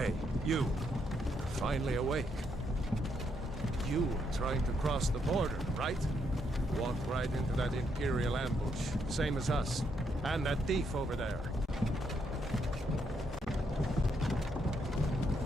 Hey, you. You're finally awake. You were trying to cross the border, right? Walked right into that Imperial ambush, same as us. And that thief over there.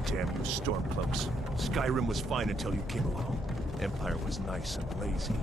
Damn you Stormcloaks. Skyrim was fine until you came along. Empire was nice and lazy.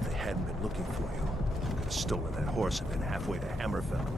If they hadn't been looking for you, I could have stolen that horse and been halfway to Hammerfell.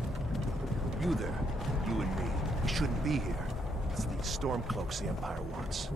You there, you and me, we shouldn't be here. It's these Stormcloaks the Empire wants.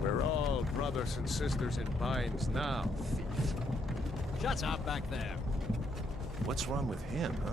We're all brothers and sisters in binds now, thief. Shut up back there. What's wrong with him, huh?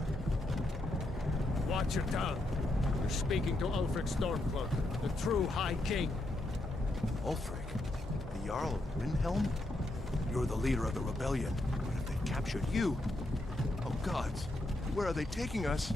Watch your tongue. You're speaking to Ulfric Stormcloak, the true High King. Ulfric? The Jarl of Windhelm? You're the leader of the rebellion. What if they captured you? Oh gods, where are they taking us?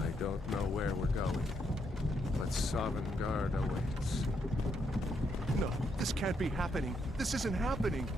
I don't know where we're going, but Sovngarde awaits. No, this can't be happening. This isn't happening.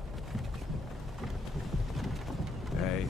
Hey,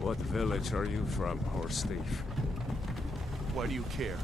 what village are you from, horse thief? Why do you care?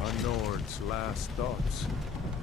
A Nord's last thoughts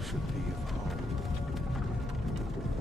should be of home.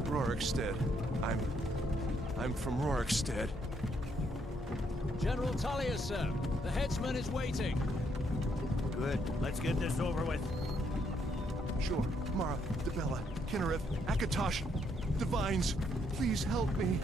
Rorikstead. I'm from Rorikstead. General Tullius, sir. The headsman is waiting. Good. Let's get this over with. Sure. Mara, Dibella, Kinnereth, Akatosh, Divines, please help me.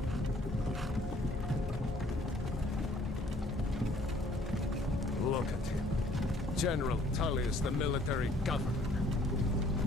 Look at him. General Tullius, the military governor.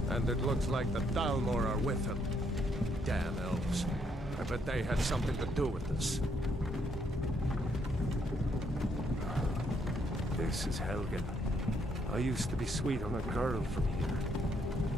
And it looks like the Dalmor are with him. Damn elves. I bet they had something to do with this. This is Helgen. I used to be sweet on a girl from here.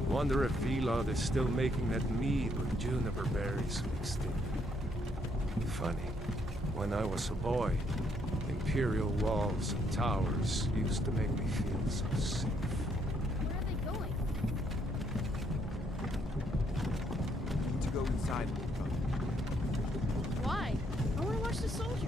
Wonder if Vilod is still making that mead with juniper berries mixed in. Funny. When I was a boy, Imperial walls and towers used to make me feel so safe. Where are they going? We need to go inside. Why? I want to watch the soldiers.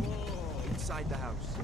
Whoa! Inside the house.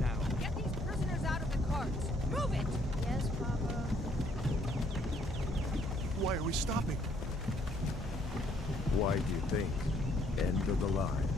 Now. Get these prisoners out of the carts. Move it! Yes, Papa. Why are we stopping? Why do you think? End of the line.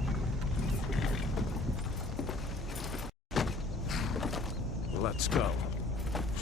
Let's go.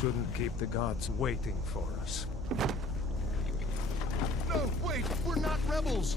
Shouldn't keep the gods waiting for us. No, wait! We're not rebels!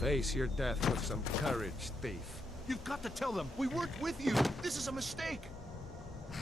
Face your death with some courage, thief. You've got to tell them! We weren't with you! This is a mistake!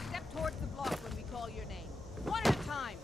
Step towards the block when we call your name. One at a time.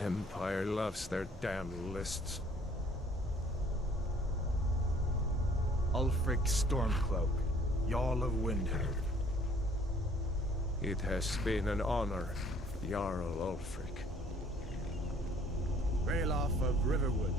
Empire loves their damn lists. Ulfric Stormcloak, Jarl of Windhelm. It has been an honor, Jarl Ulfric. Ralof of Riverwood.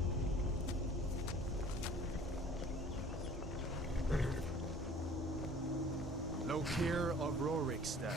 Lokir of Rorikstead.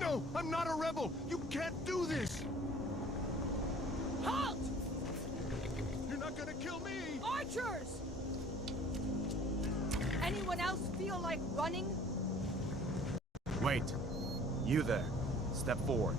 No! I'm not a rebel! You can't do this! Halt! You're not gonna kill me! Archers! Anyone else feel like running? Wait. You there. Step forward.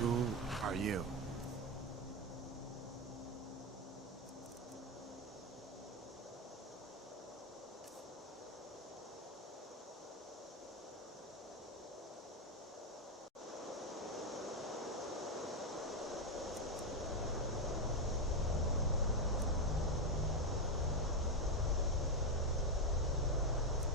Who are you?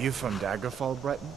You from Daggerfall, Breton?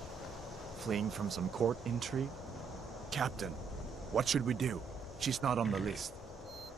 Fleeing from some court intrigue? Captain, what should we do? She's not on the list.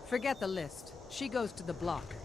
Forget the list. She goes to the block.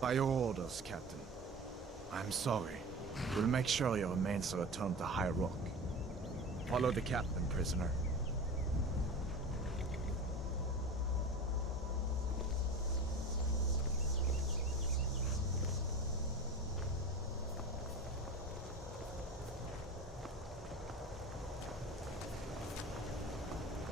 By your orders, Captain. I'm sorry. We'll make sure your remains are returned to High Rock. Follow the captain, prisoner.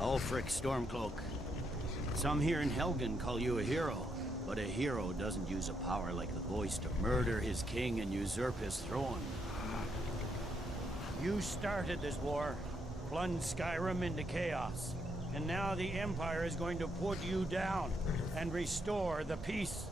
Ulfric Stormcloak. Some here in Helgen call you a hero, but a hero doesn't use a power like the voice to murder his king and usurp his throne. You started this war, plunged Skyrim into chaos, and now the Empire is going to put you down and restore the peace.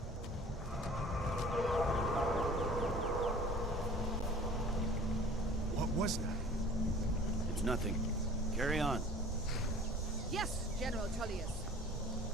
What was that? It's nothing. Carry on. Yes, General Tullius.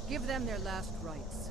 Give them their last rites.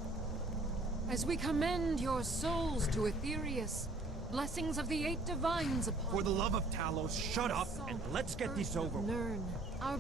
As we commend your souls to Aetherius, blessings of the eight divines upon For the love of Talos, shut up and let's get this over with. Learn our...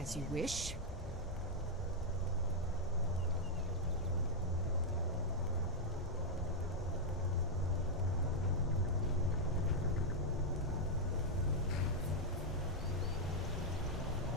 As you wish.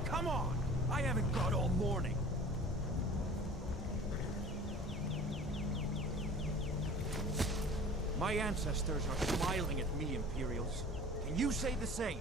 Come on! I haven't got all morning. My ancestors are smiling at me, Imperials. Can you say the same?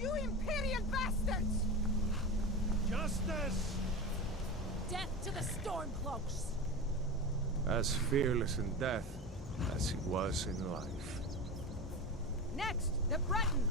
You Imperial bastards! Justice! Death to the Stormcloaks! As fearless in death as he was in life. Next, the Breton!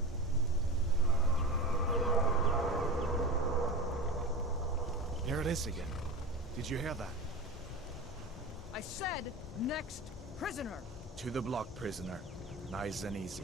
Here it is again. Did you hear that? I said, next prisoner! To the block, prisoner. Nice and easy.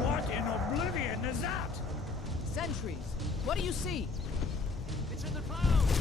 What in oblivion is that? Sentries, what do you see? It's in the clouds!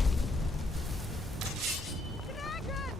Dragon!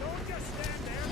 Don't just stand there!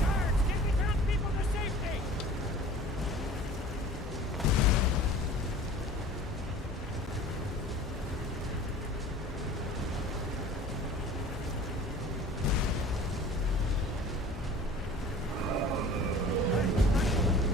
Guards, get the townspeople to safety!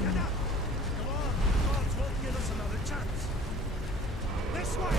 Get up! Come on, the gods won't give us another chance! This way!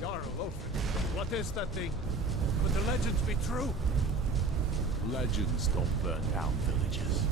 Jarl Ulfric, what is that thing? Could the legends be true? Legends don't burn down villages.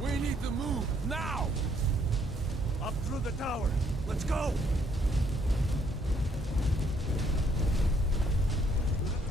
We need to move, now! Up through the tower. Let's go!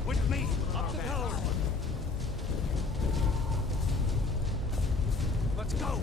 With me, up the tower! Let's go!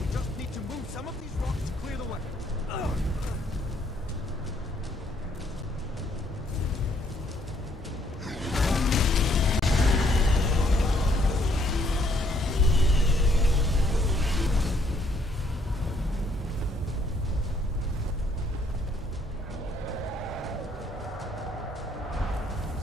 We just need to move some of these rocks to clear the way.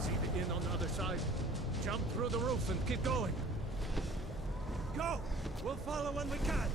See the inn on the other side? Jump through the roof and keep going. Go! We'll follow when we can.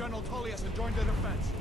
General Tullius and join the defense.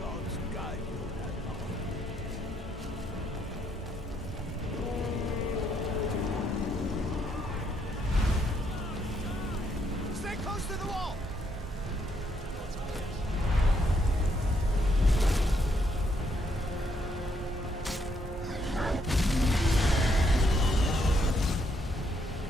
Gods guide you, Admiral. Stay close to the wall!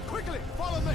Quickly, follow me!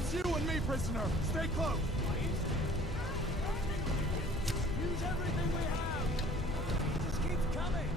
It's you and me, prisoner. Stay close. Use everything we have! He just keeps coming!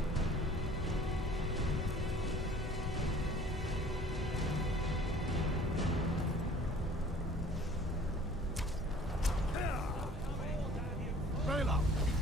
Bela!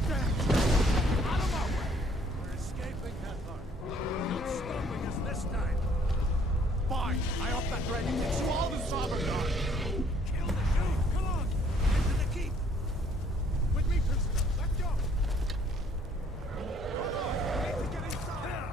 Damn! Out of my way! We're escaping, Hathor. Not stopping us this time. Fine! I up that dragon takes you all the starboard guard! Kill the shoot! Come on! Into the keep! With me, prisoner! Let's go! Come on! We need to get inside!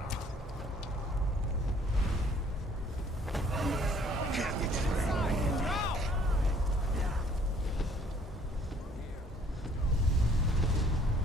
Get inside! Now!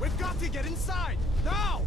We've got to get inside! Now!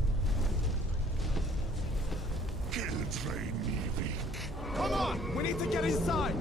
Come on! We need to get inside!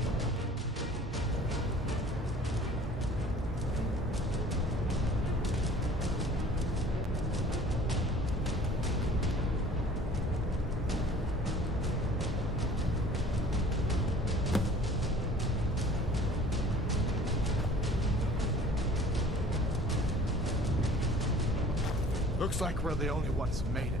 Looks like we're the only ones who made it.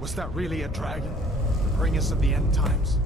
Was that really a dragon? Bring us of the end times?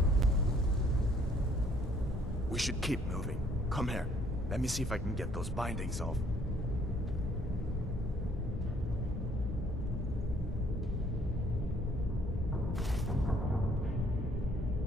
We should keep moving. Come here. Let me see if I can get those bindings off.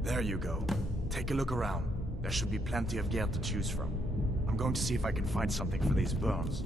There you go. Take a look around. There should be plenty of gear to choose from. I'm going to see if I can find something for these burns.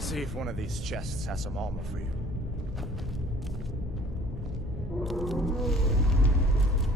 See if one of these chests has some armor for you.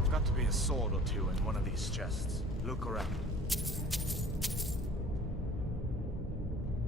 Got to be a sword or two in one of these chests. Look around.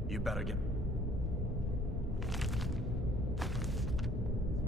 You better get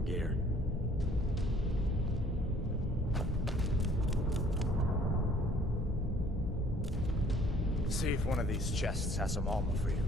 gear. See if one of these chests has some armor for you.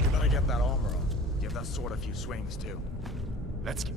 You better get that armor on. Give that sword a few swings, too. Let's get...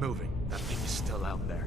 Moving. That thing is still out there.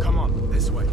Come on, this way.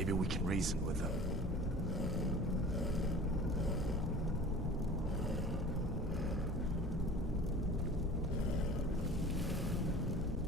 Maybe we can reason with them.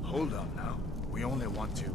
Hold on now. We only want to...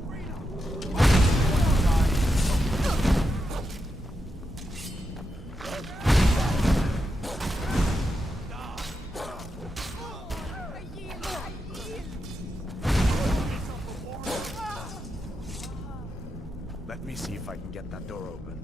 Let me see if I can get that door open.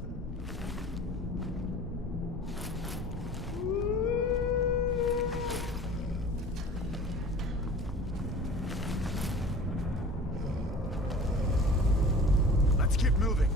Let's keep moving.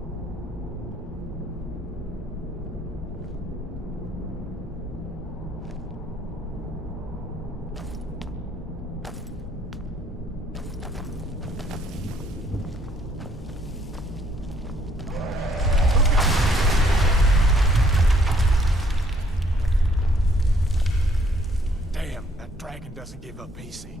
Damn, that dragon doesn't give up easy.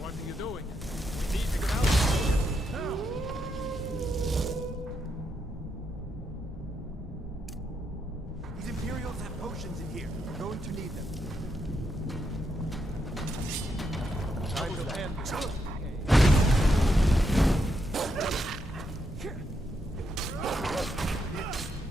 What are you doing? We need to get out. Now! These Imperials have potions in here. We're going to need them. Time to end this.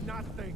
Nothing.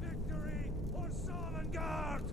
Victory or Sovngarde!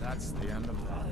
That's the end of that.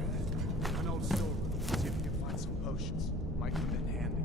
An old storeroom. See if we can find some potions. Might come in handy.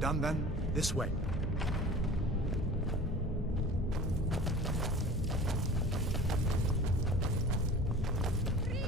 Done then? This way.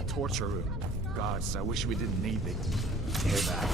Torture room. Gods, I wish we didn't need it. Hear that?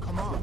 Come on.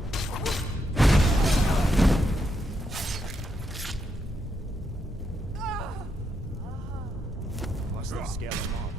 Must have scared them off.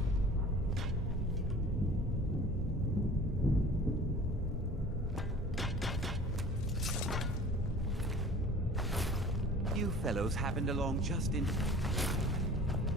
You fellows happened along just in...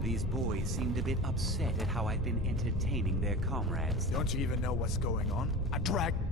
These boys seemed a bit upset at how I've been entertaining their comrades. Don't you even know what's going on? A dragon.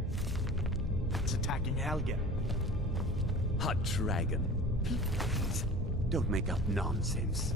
It's attacking Helgen. A dragon? Please, don't make up nonsense.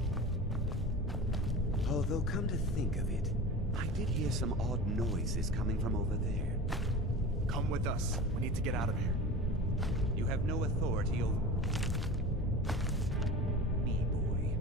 Although, come to think of it, I did hear some odd noises coming from over there. Come with us. We need to get out of here. You have no authority over... me, boy.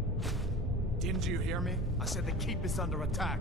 Didn't you hear me? I said the keep is under attack.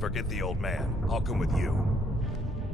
Forget the old man. I'll come with you.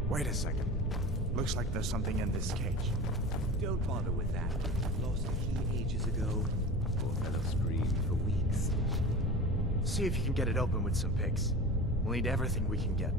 Wait a second. Looks like there's something in this cage. Don't bother with that. Lost a key ages ago. Poor fellow screamed for weeks. See if you can get it open with some picks. We'll need everything we can get.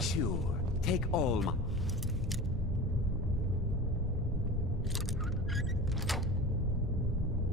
Sure. Take all my...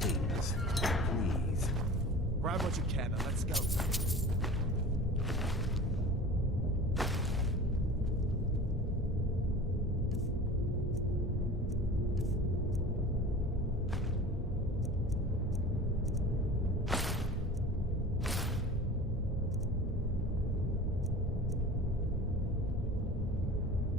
things, please. Grab what you can and let's go.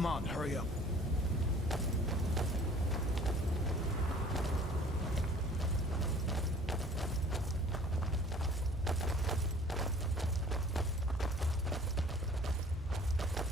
Come on, hurry up.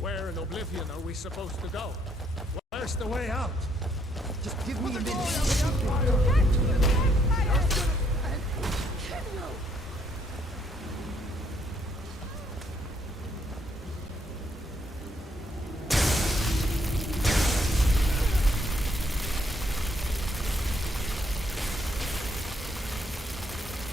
Where in Oblivion are we supposed to go? Where's the way out? Just give me a minute.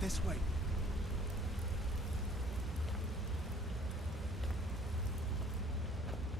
This way.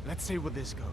Let's see where this goes.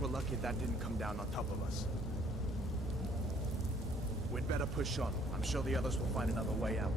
We're lucky that didn't come down on top of us. We'd better push on. I'm sure the others will find another way out.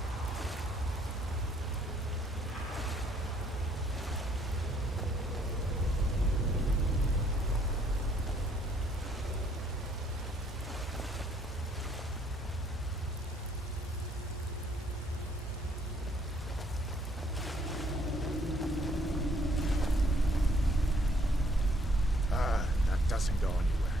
Doesn't go anywhere.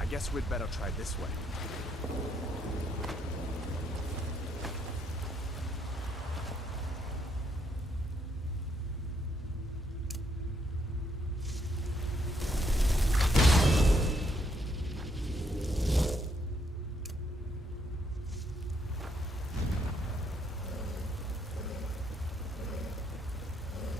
I guess we'd better try this way.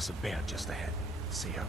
There's a bear just ahead. See her?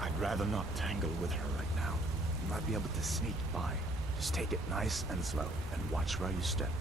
I'd rather not tangle with her right now. You might be able to sneak by. Just take it nice and slow, and watch where you step.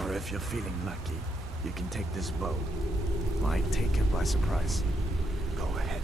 Or if you're feeling lucky, you can take this bow. Might take it by surprise. Go ahead.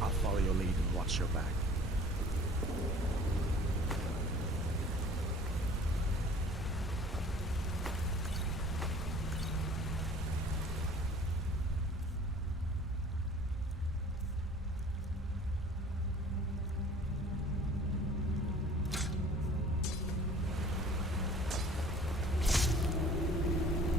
I'll follow your lead and watch your back.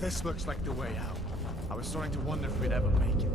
This looks like the way out. I was starting to wonder if we'd ever make it.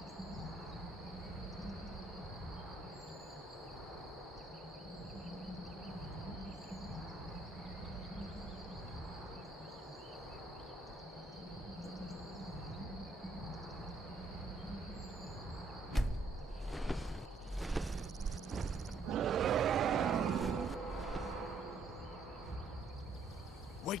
Wait!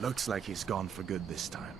Looks like he's gone for good this time.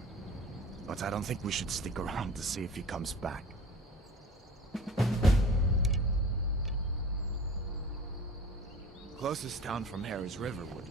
But I don't think we should stick around to see if he comes back. Closest town from here is Riverwood.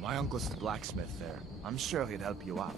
My uncle's the blacksmith there. I'm sure he'd help you out.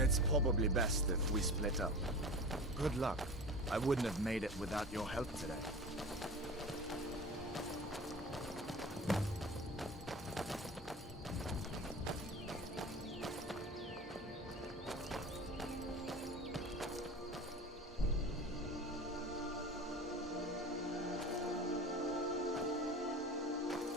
It's probably best if we split up. Good luck. I wouldn't have made it without your help today.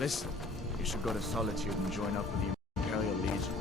Listen, you should go to Solitude and join up with the Imperial Legion.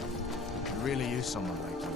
We could really use someone like you.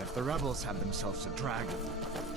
If the rebels have themselves a dragon,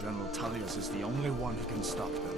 General Tullius is the only one who can stop them.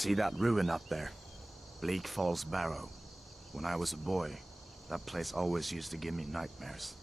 See that ruin up there? Bleak Falls Barrow. When I was a boy, that place always used to give me nightmares.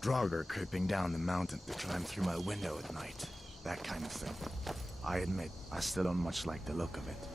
Draugr creeping down the mountain to climb through my window at night. That kind of thing. I admit, I still don't much like the look of it.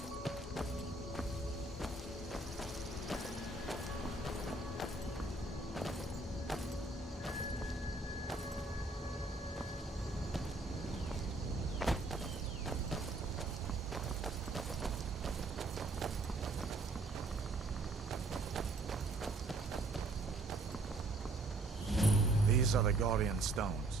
are the Guardian Stones.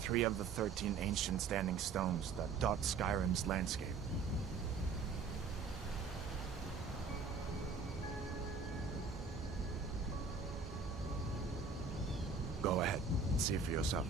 3 of the 13 ancient standing stones that dot Skyrim's landscape. Go ahead, see for yourself.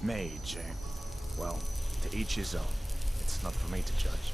Mage, eh? Well, to each his own. It's not for me to judge.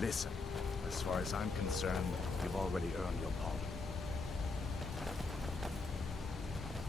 Listen, as far as I'm concerned, you've already earned your pardon.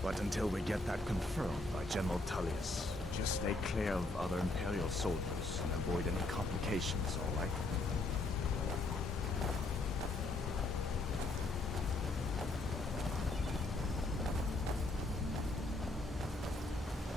But until we get that confirmed by General Tullius, just stay clear of other Imperial soldiers and avoid any complications, all right?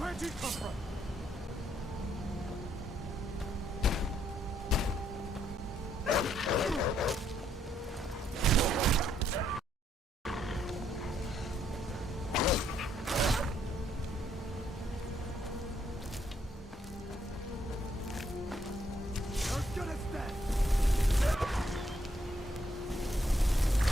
Where'd you come from?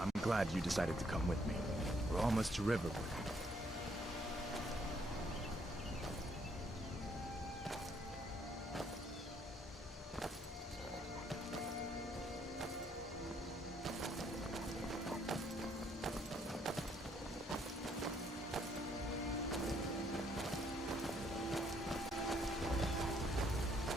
I'm glad you decided to come with me. We're almost to Riverwood.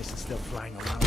Is still flying around.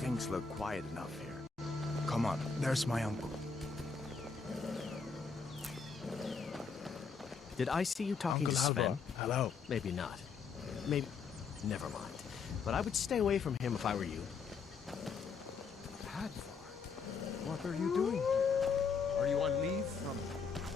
Things look quiet enough here. Come on, there's my uncle. Did I see you talking Uncle to Sven? Halvor, hello. Maybe not. Maybe... Never mind. But I would stay away from him if I were you. Hadvar, what are you doing here? Are you on leave from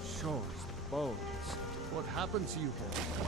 shores, bones? What happened to you, boy?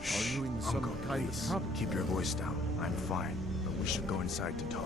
Are you in some Uncle, kind please, of trouble? keep your voice down. I'm fine, but we should go inside to talk.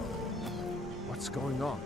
What's going on?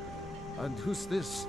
And who's this?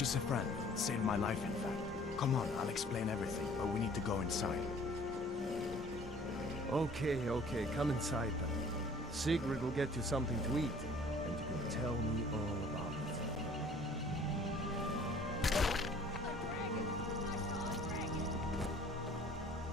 She's a friend. Saved my life, in fact. Come on, I'll explain everything, but we need to go inside. Okay, come inside then. Sigrid will get you something to eat, and you can tell me all about it.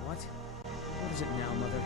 What? What is it now, Mother?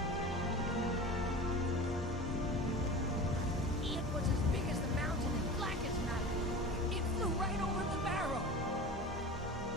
It was as big as the mountain and black as night. It flew right over the barrel.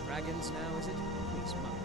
Dragons now, is it? Please, Mother.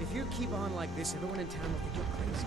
If you keep on like this, everyone in town will think you're crazy.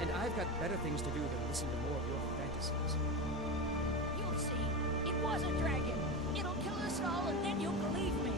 And I've got better things to do than listen to more of your fantasies. You'll see. It was a dragon. It'll kill us all, and then you'll believe me.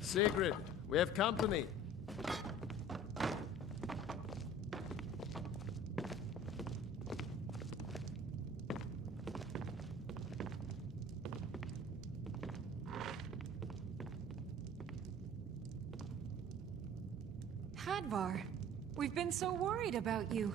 Sigrid, we have company. Hadvar, we've been so worried about you.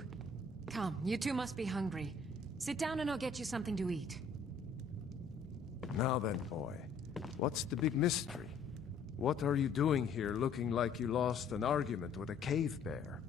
Come, you two must be hungry. Sit down and I'll get you something to eat. Now then, boy, what's the big mystery? What are you doing here looking like you lost an argument with a cave bear?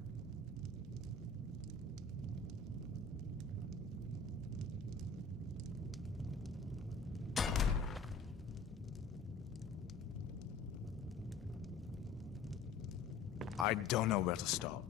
I don't know where to start.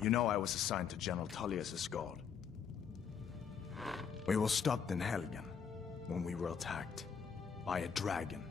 You know I was assigned to General Tullius' guard. We were stopped in Helgen when we were attacked by a dragon.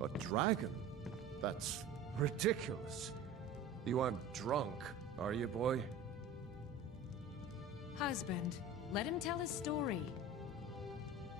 A dragon? That's ridiculous. You aren't drunk, are you, boy? Husband, let him tell his story.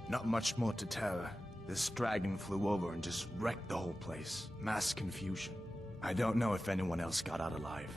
Not much more to tell. This dragon flew over and just wrecked the whole place. Mass confusion. I don't know if anyone else got out alive.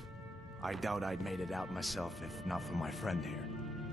I doubt I'd made it out myself if not for my friend here.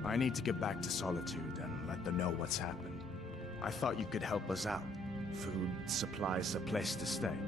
I need to get back to Solitude and let them know what's happened. I thought you could help us out. Food, supplies, a place to stay.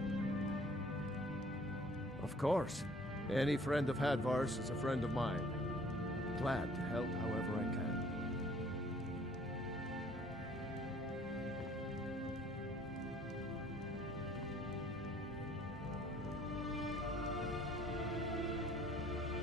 Of course. Any friend of Hadvar's is a friend of mine. Glad to help however I can.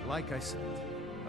Like I said,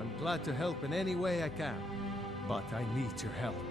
I'm glad to help in any way I can. But I need your help.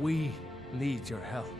We need your help.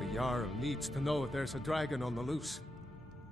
The Jarl needs to know if there's a dragon on the loose.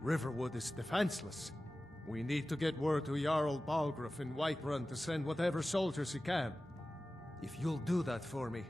Riverwood is defenseless. We need to get word to Jarl Balgruuf in Whiterun to send whatever soldiers he can. If you'll do that for me,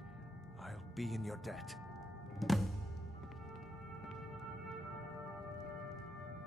I'll be in your debt.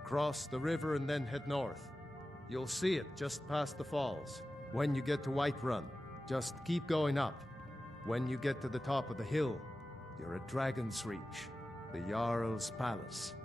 Cross the river and then head north. You'll see it just past the falls. When you get to Whiterun, just keep going up. When you get to the top of the hill, you're at Dragon's Reach, the Jarl's palace.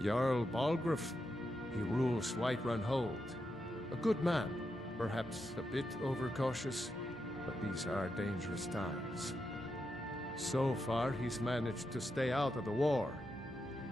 Jarl Balgruuf, he rules Whiterun Hold. A good man, perhaps a bit overcautious, but these are dangerous times. So far, he's managed to stay out of the war.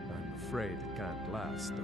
I'm afraid it can't last, though.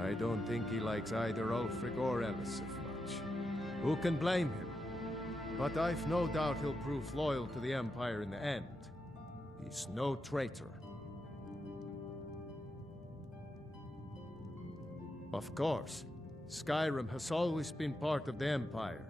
I don't think he likes either Ulfric or Elisif much. Who can blame him? But I've no doubt he'll prove loyal to the Empire in the end. He's no traitor. Of course, Skyrim has always been part of the Empire.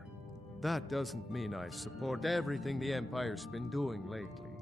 That doesn't mean I support everything the Empire's been doing lately.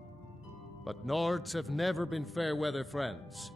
But Nords have never been fair-weather friends.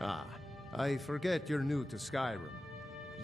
Ah, I forget you're new to Skyrim.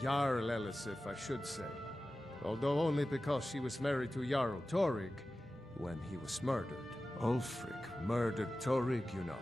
Jarl Elisif, I should say. Although only because she was married to Jarl Torygg when he was murdered. Ulfric murdered Torygg, you know.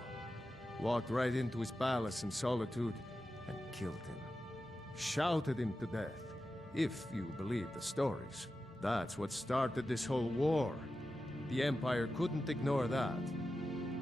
Walked right into his palace in Solitude and killed him. Shouted him to death, if you believe the stories. That's what started this whole war. The Empire couldn't ignore that.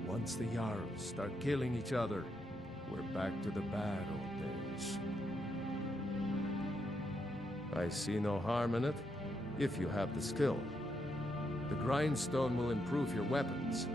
Once the Jarls start killing each other, we're back to the bad old days. I see no harm in it, if you have the skill. The grindstone will improve your weapons.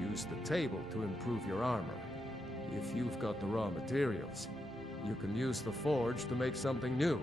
Use the table to improve your armor. If you've got the raw materials, you can use the forge to make something new.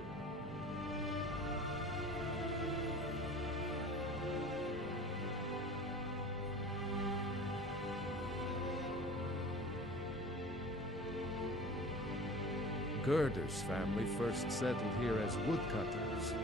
Gerder's family first settled here as woodcutters.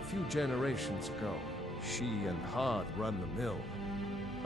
A few generations ago, she and Hod run the mill.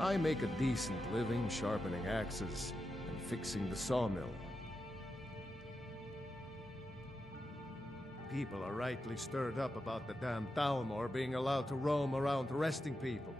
I make a decent living sharpening axes and fixing the sawmill. People are rightly stirred up about the damn Thalmor being allowed to roam around arresting people,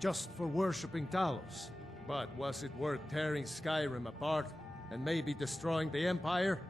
just for worshipping Talos. But was it worth tearing Skyrim apart and maybe destroying the Empire?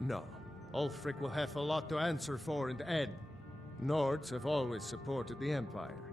No. Ulfric will have a lot to answer for in the end. Nords have always supported the Empire,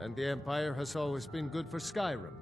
and the Empire has always been good for Skyrim.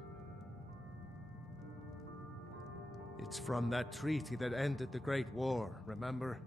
It's from that treaty that ended the Great War, remember?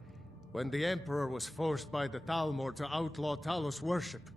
When the Emperor was forced by the Thalmor to outlaw Talos worship.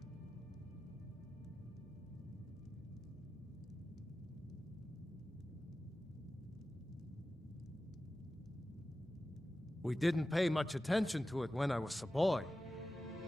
We didn't pay much attention to it when I was a boy.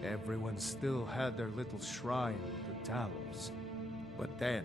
Everyone still had their little shrine to Talos. But then,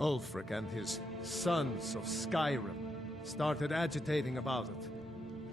Ulfric and his sons of Skyrim started agitating about it.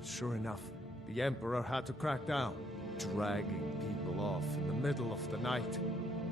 Sure enough, the Emperor had to crack down, dragging people off in the middle of the night.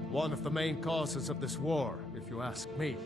One of the main causes of this war, if you ask me.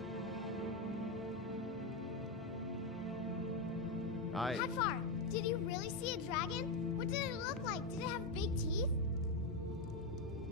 Hotfar, did you really see a dragon? What did it look like? Did it have big teeth?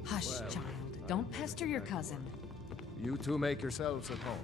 Hush, child. Don't pester your cousin. You two make yourselves at home.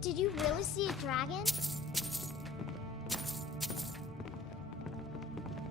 Did you really see a dragon?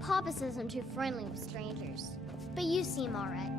Papa says I'm too friendly with strangers, but you seem alright.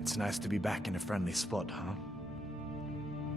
It's nice to be back in a friendly spot, huh?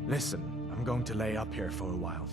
Listen, I'm going to lay up here for a while.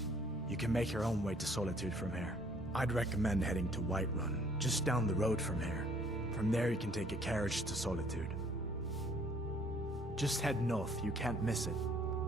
You can make your own way to Solitude from here. I'd recommend heading to Whiterun, just down the road from here. From there you can take a carriage to Solitude. Just head north, you can't miss it.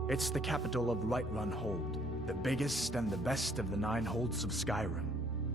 It's the capital of Whiterun Hold, the biggest and the best of the 9 holds of Skyrim.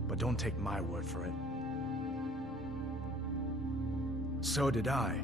But don't take my word for it. So did I.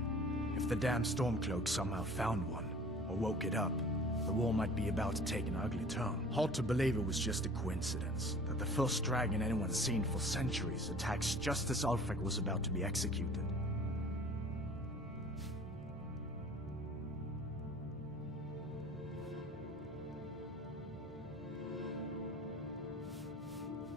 If the damn Stormcloak somehow found one, or woke it up, the war might be about to take an ugly turn. Hard to believe it was just a coincidence, that the first dragon anyone's seen for centuries attacks just as Ulfric was about to be executed.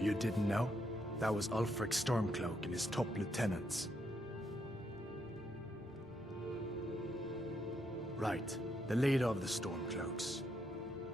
You didn't know? That was Ulfric Stormcloak and his top lieutenants. Right. The leader of the Stormcloaks.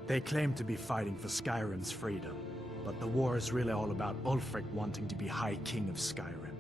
They claim to be fighting for Skyrim's freedom, but the war is really all about Ulfric wanting to be High King of Skyrim.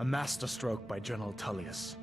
A masterstroke by General Tullius.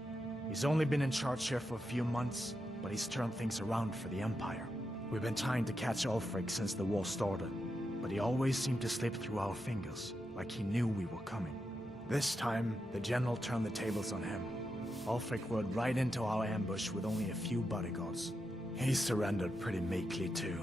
He's only been in charge here for a few months, but he's turned things around for the Empire. We've been trying to catch Ulfric since the war started, but he always seemed to slip through our fingers, like he knew we were coming. This time, the General turned the tables on him. Ulfric rode right into our ambush with only a few bodyguards. He surrendered pretty meekly too.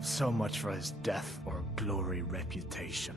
So much for his death or glory reputation.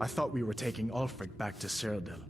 I thought we were taking Ulfric back to Cyrodiil,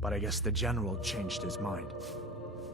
but I guess the General changed his mind.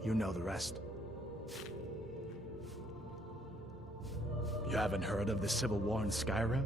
You know the rest. You haven't heard of the civil war in Skyrim?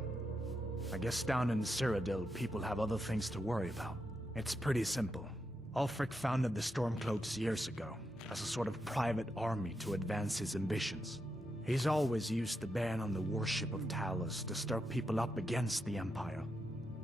I guess down in Cyrodiil, people have other things to worry about. It's pretty simple. Ulfric founded the Stormcloaks years ago, as a sort of private army to advance his ambitions. He's always used the ban on the worship of Talos to stir people up against the Empire.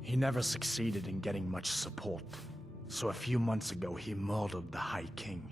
He never succeeded in getting much support, so a few months ago he murdered the High King.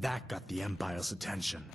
That got the Empire's attention.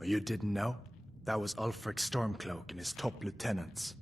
Or you didn't know? That was Ulfric Stormcloak and his top lieutenants.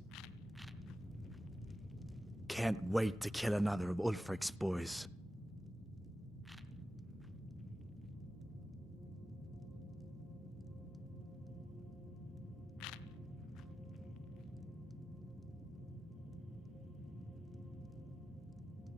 Can't wait to kill another of Ulfric's boys.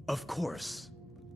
Of course.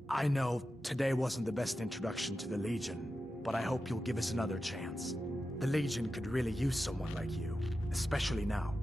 I know today wasn't the best introduction to the Legion, but I hope you'll give us another chance. The Legion could really use someone like you, especially now.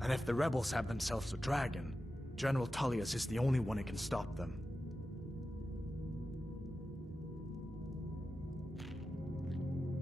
And if the rebels have themselves a dragon, General Tullius is the only one who can stop them.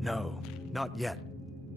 No, not yet.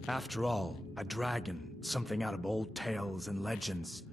After all, a dragon, something out of old tales and legends.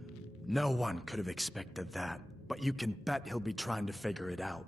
No one could have expected that. But you can bet he'll be trying to figure it out.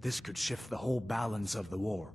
This could shift the whole balance of the war.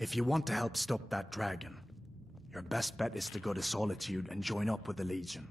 If you want to help stop that dragon, your best bet is to go to Solitude and join up with the Legion.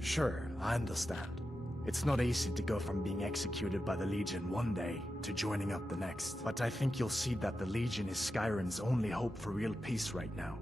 Sure, I understand. It's not easy to go from being executed by the Legion one day to joining up the next. But I think you'll see that the Legion is Skyrim's only hope for real peace right now.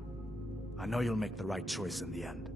I know you'll make the right choice in the end.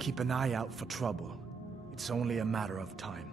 Keep an eye out for trouble. It's only a matter of time.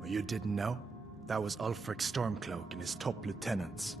Or you didn't know? That was Ulfric Stormcloak and his top lieutenants.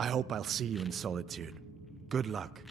I hope I'll see you in Solitude. Good luck.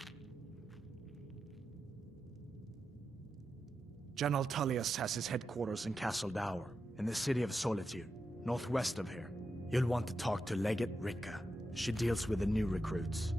General Tullius has his headquarters in Castle Dower, in the city of Solitude, northwest of here. You'll want to talk to Legate Rika. She deals with the new recruits.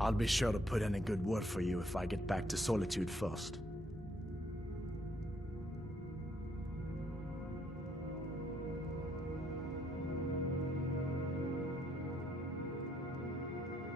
I'll be sure to put in a good word for you if I get back to Solitude first.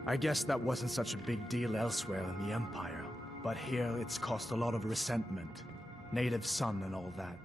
I guess that wasn't such a big deal elsewhere in the Empire, but here it's caused a lot of resentment. Native son and all that.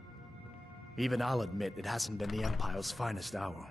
Even I'll admit it hasn't been the Empire's finest hour.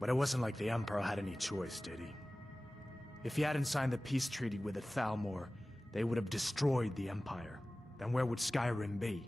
But it wasn't like the Emperor had any choice, did he? If he hadn't signed the peace treaty with the Thalmor, they would have destroyed the Empire. Then where would Skyrim be?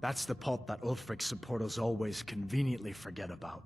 That's the part that Ulfric's supporters always conveniently forget about.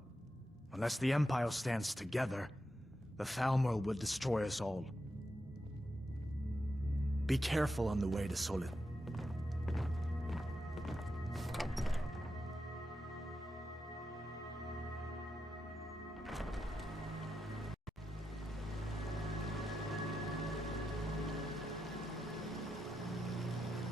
Unless the Empire stands together, the Thalmor will destroy us all. Be careful on the way to Solitude.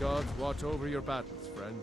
gods watch over your battles, friend.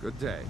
Good day.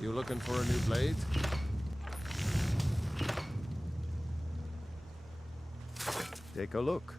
You looking for a new blade? Take a look.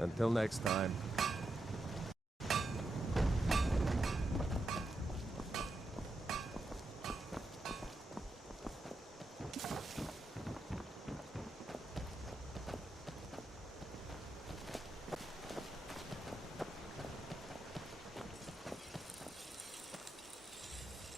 Until next time.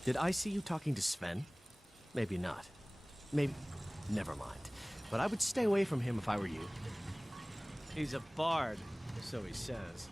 Did I see you talking to Sven? Maybe not. Maybe... Never mind. But I would stay away from him if I were you. He's a bard, so he says.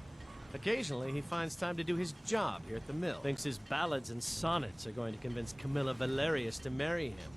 Occasionally, he finds time to do his job here at the mill. Thinks his ballads and sonnets are going to convince Camilla Valerius to marry him.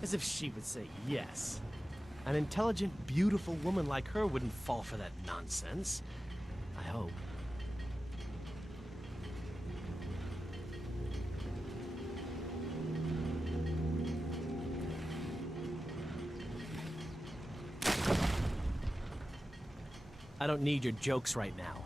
As if she would say yes. An intelligent, beautiful woman like her wouldn't fall for that nonsense. I hope. I don't need your jokes right now,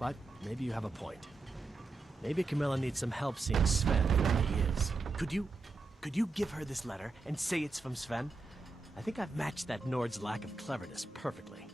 but maybe you have a point. Maybe Camilla needs some help seeing Sven where he is. Could you give her this letter and say it's from Sven? I think I've matched that Nord's lack of cleverness perfectly.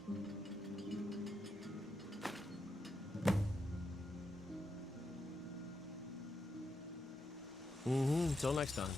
Until next time.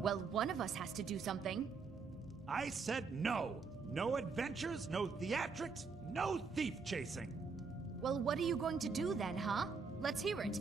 Well, one of us has to do something. I said no. No adventures, no theatrics, no thief chasing. Well, what are you going to do then, huh? Let's hear it.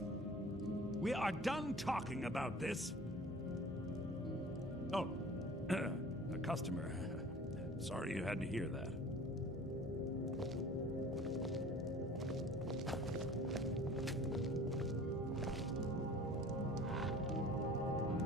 We are done talking about this. Oh, a customer. Sorry you had to hear that.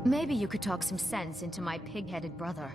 Maybe you could talk some sense into my pig-headed brother.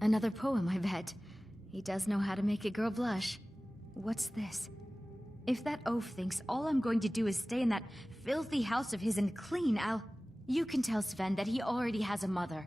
Another poem, I bet. He does know how to make a girl blush. What's this? If that oaf thinks all I'm going to do is stay in that filthy house of his and clean, You can tell Sven that he already has a mother.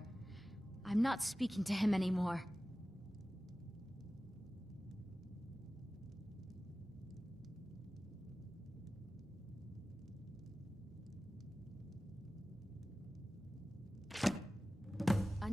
I'm not speaking to him anymore.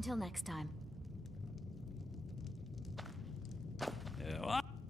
Until next time.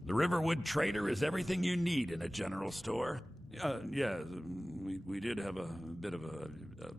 The Riverwood Trader is everything you need in a general store. Yeah, we did have a bit of a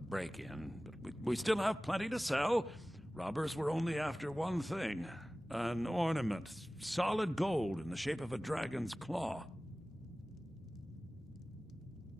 break-in, but we still have plenty to sell. Robbers were only after one thing. An ornament, solid gold in the shape of a dragon's claw.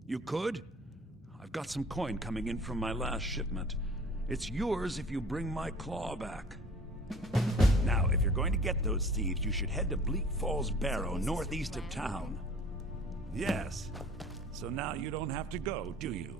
You could? I've got some coin coming in from my last shipment. It's yours if you bring my claw back. Now, if you're going to get those thieves, you should head to Bleak Falls Barrow, northeast of town. Yes. So now you don't have to go, do you?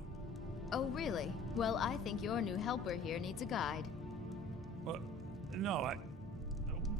Oh, really? Well, I think your new helper here needs a guide. No,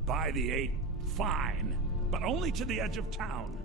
by the 8, fine. But only to the edge of town.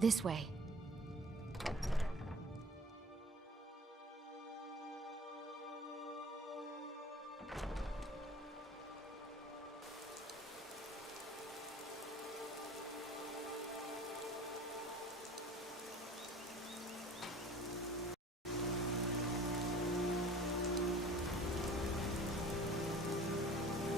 This way.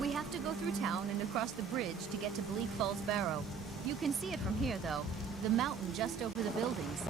We have to go through town and across the bridge to get to Bleak Falls Barrow. You can see it from here, though. The mountain just over the buildings.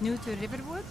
New to Riverwood?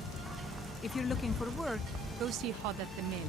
If you're looking for work, go see Hod at the mill.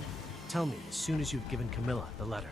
Tell me as soon as you've given Camilla the letter.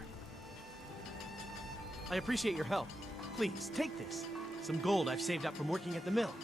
I appreciate your help. Please, take this. Some gold I've saved up from working at the mill.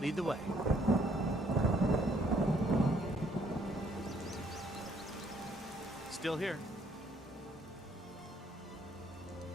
Lead the way. Still here.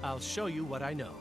I'll show you what I know.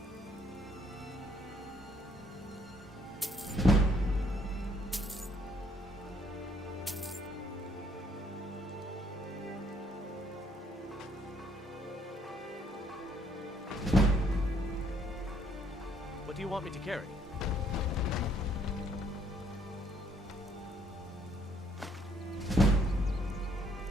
What do you want me to carry?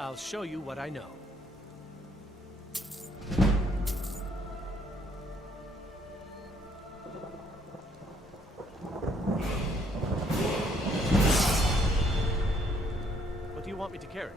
I'll show you what I know. What do you want me to carry?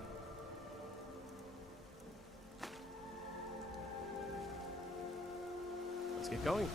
Let's get going.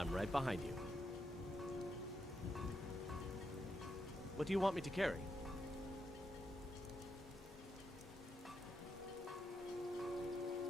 I'm right behind you. What do you want me to carry?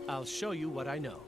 I'll show you what I know.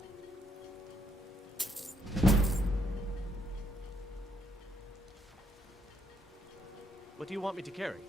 What do you want me to carry?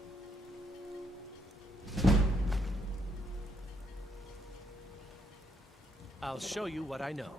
I'll show you what I know.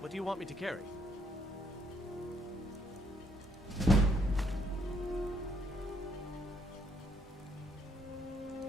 What do you want me to carry?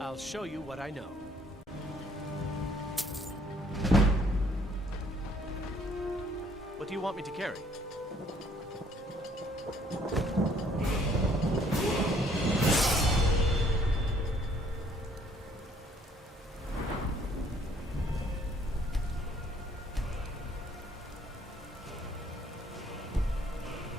I'll show you what I know. What do you want me to carry?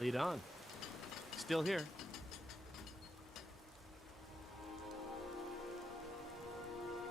Lead on. Still here.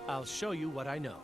I'll show you what I know.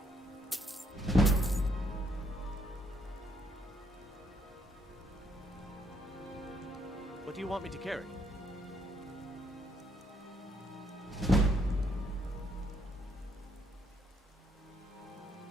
What do you want me to carry?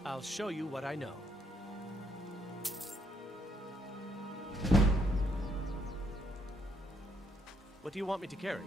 I'll show you what I know. What do you want me to carry?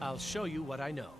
I'll show you what I know.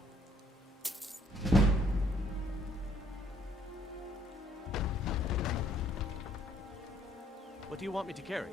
What do you want me to carry?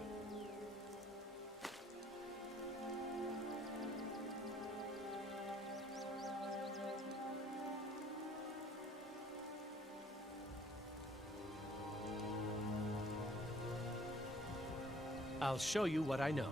I'll show you what I know.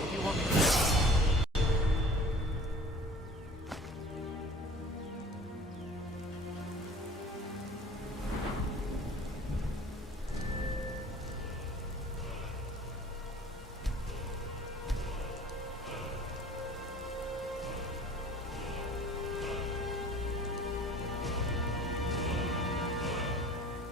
What do you want me to do?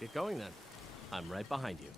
Let's get going then. I'm right behind you.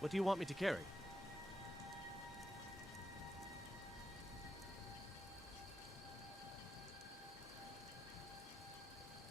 What do you want me to carry?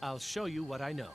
I'll show you what I know.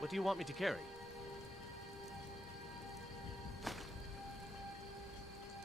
What do you want me to carry?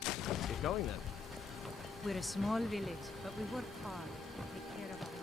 Let's get going then. We're a small village, but we work hard to take care of our own.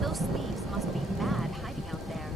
Those thieves must be mad hiding out there.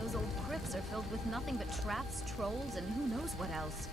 Those old crypts are filled with nothing but traps, trolls, and who knows what else.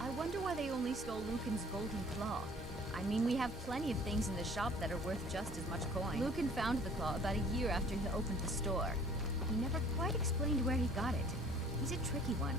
I wonder why they only stole Lucan's golden claw. I mean, we have plenty of things in the shop that are worth just as much coin. Lucan found the claw about a year after he opened the store. He never quite explained where he got it. He's a tricky one.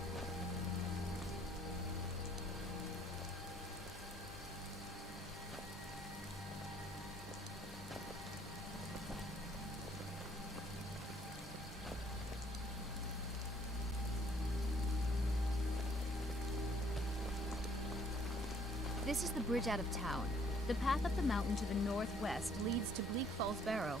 This is the bridge out of town. The path up the mountain to the northwest leads to Bleak Falls Barrow.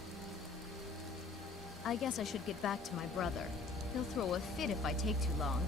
I guess I should get back to my brother. He'll throw a fit if I take too long.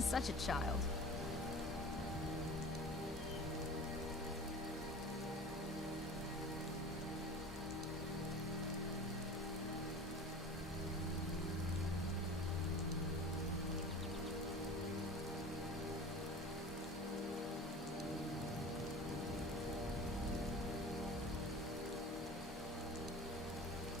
Such a child.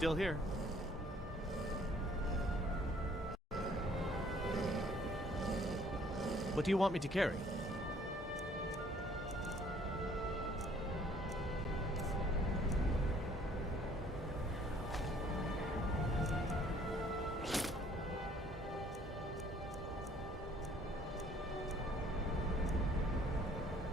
Still here. What do you want me to carry?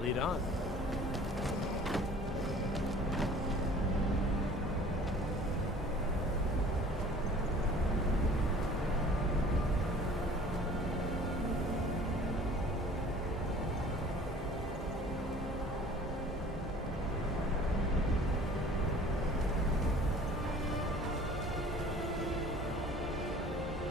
Lead on.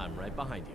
I'm right behind you.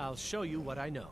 I'll show you what I know.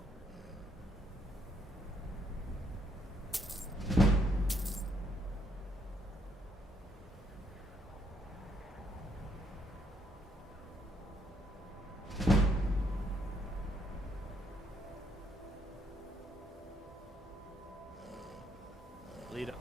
Lead up.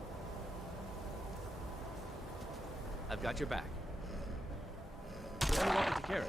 I've got your back. What do you want me to carry?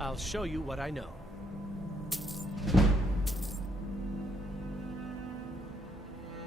I'll show you what I know.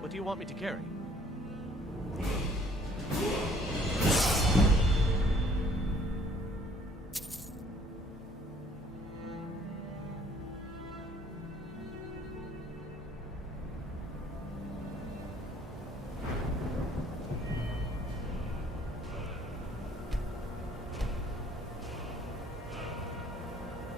What do you want me to carry?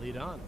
Lead on.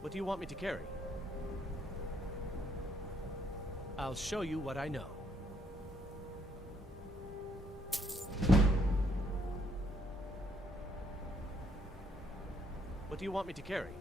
What do you want me to carry? I'll show you what I know. What do you want me to carry?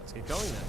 Let's get going then.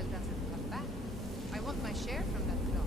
Annabelle doesn't come back. I want my share from that doll.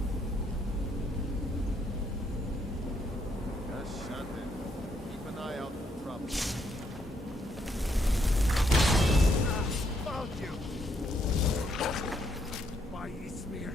Just shut it. Keep an eye out for trouble. Found you! By Ismir,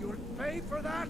you'll pay for that?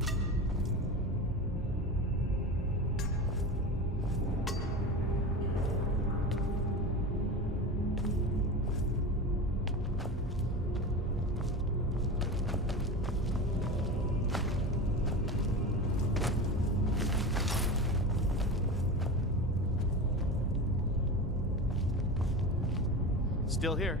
Still here.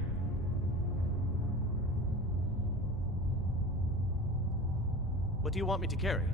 What do you want me to carry?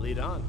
Lead on.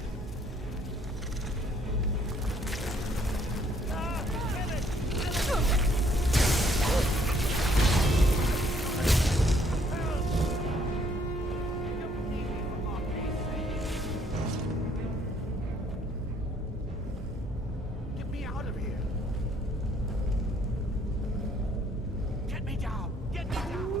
Get me down! Get me down!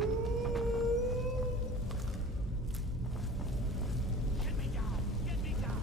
Get me down! Get me down!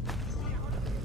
Get me out of here!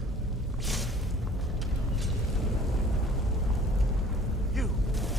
You!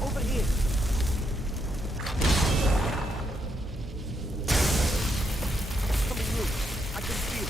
Over here! Coming loose. I can feel it.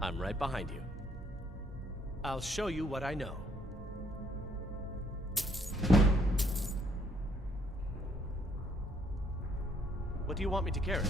I'm right behind you. I'll show you what I know. What do you want me to carry?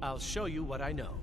I'll show you what I know.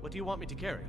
What do you want me to carry?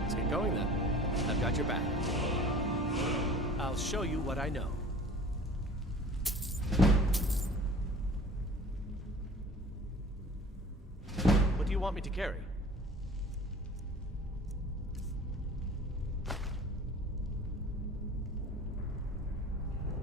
Let's get going then. I've got your back. I'll show you what I know. What do you want me to carry?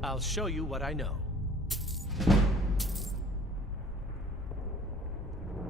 I'll show you what I know.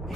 I'll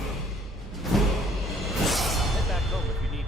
head back home if you need me.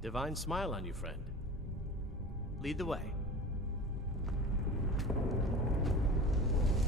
Divine smile on you, friend. Lead the way.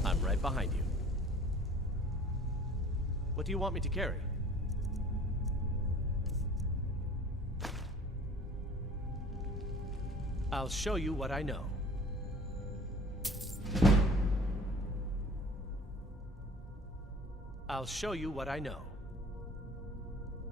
I'm right behind you. What do you want me to carry? I'll show you what I know. I'll show you what I know.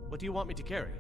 What do you want me to carry?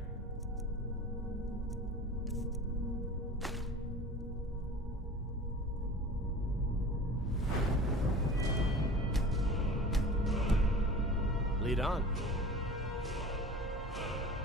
Lead on.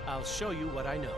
I'll show you what I know.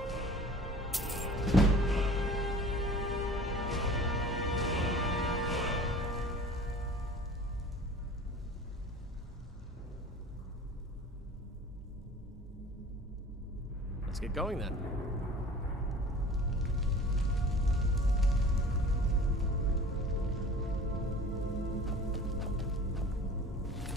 Let's get going then.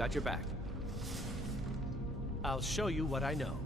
got your back. I'll show you what I know.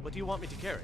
What do you want me to carry?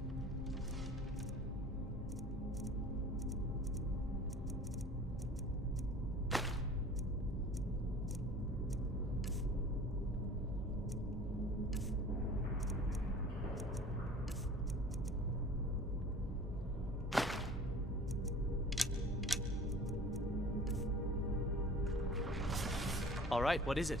All right, what is it?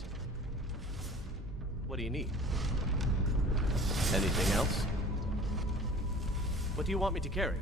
What do you need? Anything else? What do you want me to carry?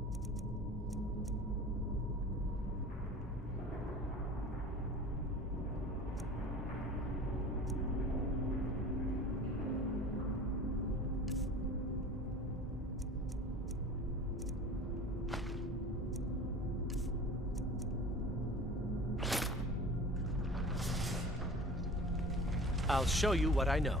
I'll show you what I know.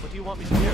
What do you want me to do?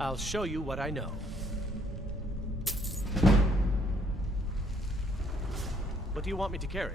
I'll show you what I know. What do you want me to carry?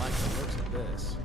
like the looks of this.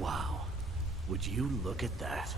Wow. Would you look at that?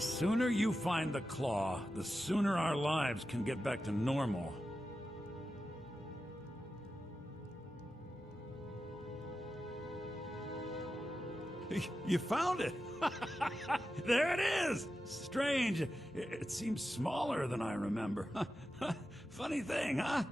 The sooner you find the claw, the sooner our lives can get back to normal. You found it! There it is! Strange. It seems smaller than I remember. Funny thing, huh?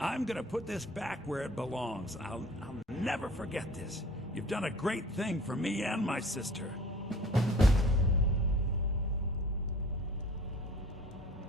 I'm gonna put this back where it belongs. I'll never forget this. You've done a great thing for me and my sister.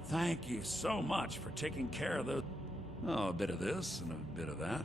Thank you so much for taking care of those... Oh, a bit of this and a bit of that.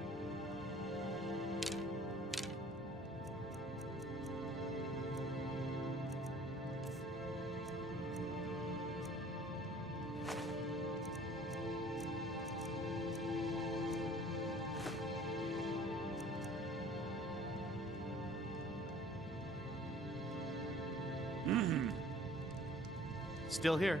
Still here.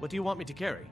What do you want me to carry?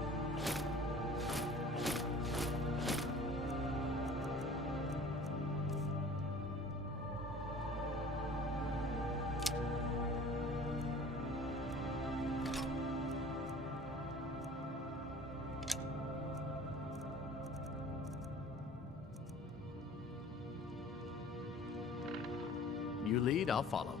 You lead, I'll follow.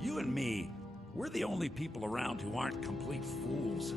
You and me, we're the only people around who aren't complete fools.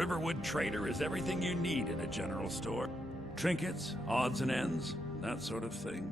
Riverwood Trader is everything you need in a general store. Trinkets, odds and ends, that sort of thing.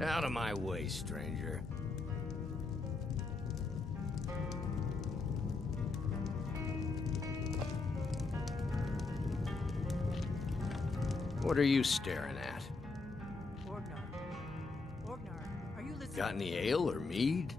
Out of my way, stranger. What are you staring at? Orgnar, are you listening? Got any ale or mead?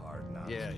Hard not. Yeah.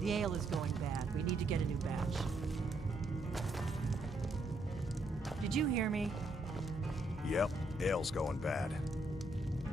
The ale is going bad. We need to get a new batch. Did you hear me? Yep, ale's going bad.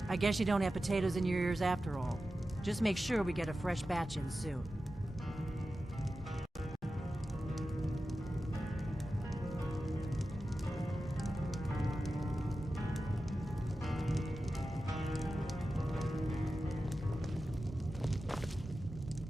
I guess you don't have potatoes in your ears after all. Just make sure we get a fresh batch in soon.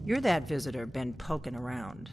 You're that visitor been poking around.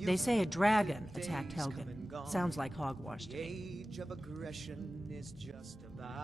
They say a dragon attacked Helgen. Sounds like hogwash to me.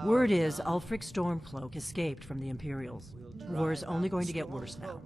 Word is Ulfric Stormcloak escaped from the Imperials. War's only going to get worse now.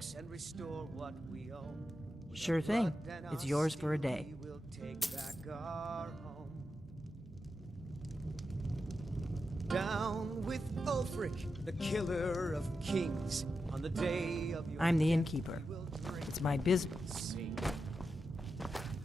Sure thing. It's yours for a day. Down with Ulfric, the killer of kings, on the day of your I'm the innkeeper. It's my business.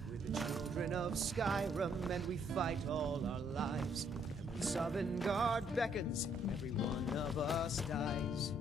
We're the children of Skyrim, and we fight all our lives. And when Sovngarde beckons, every one of us dies.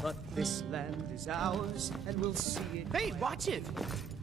But this land is ours, and we'll see it. Hey, watch it!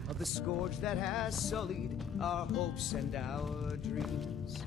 Of the scourge that has sullied our hopes and our dreams.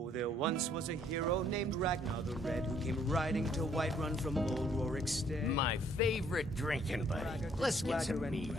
Oh, there once was a hero named Ragnar the Red who came riding to Whiterun from old Rorik's Stay. My favorite drinking buddy. Let's get some mead.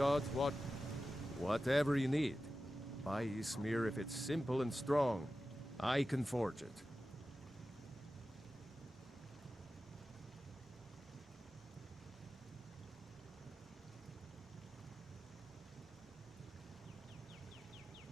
gods whatever you need. Buy Ysmir if it's simple and strong. I can forge it.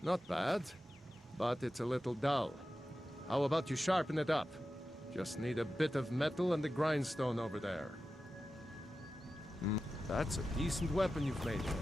Not bad, but it's a little dull. How about you sharpen it up? Just need a bit of metal and the grindstone over there. That's a decent weapon you've made there.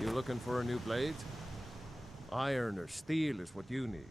You looking for a new blade? Iron or steel is what you need.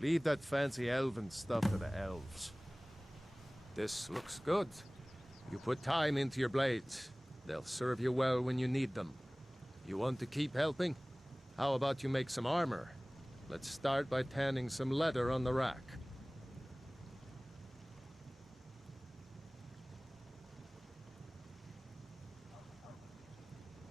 Leave that fancy elven stuff to the elves. This looks good. You put time into your blades. They'll serve you well when you need them. You want to keep helping? How about you make some armor? Let's start by tanning some leather on the rack.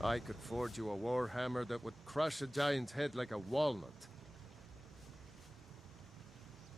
I could forge you a warhammer that would crush a giant's head like a walnut.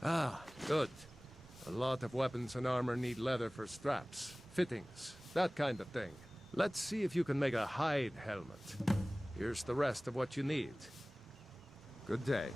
Ah, good. A lot of weapons and armor need leather for straps, fittings, that kind of thing. Let's see if you can make a hide helmet. Here's the rest of what you need. Good day.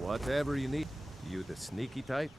Whatever you need. You the sneaky type?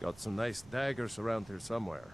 Got some nice daggers around here somewhere.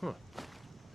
Huh.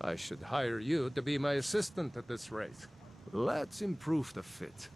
I should hire you to be my assistant at this rate. Let's improve the fit.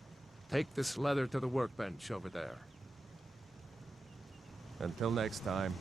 Take this leather to the workbench over there. Until next time.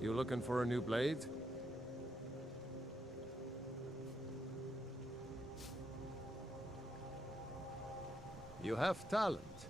You looking for a new blade? You have talent.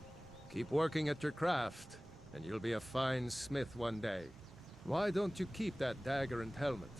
Keep working at your craft, and you'll be a fine smith one day. Why don't you keep that dagger and helmet?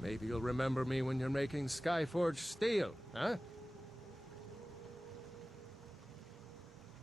Maybe you'll remember me when you're making Skyforged steel, huh?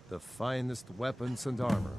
The finest weapons and armor.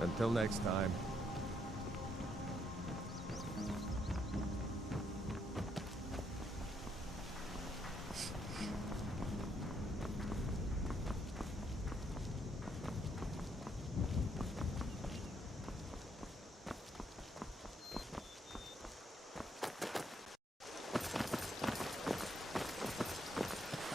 Until next time.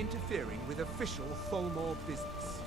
interfering with official Tholmor business.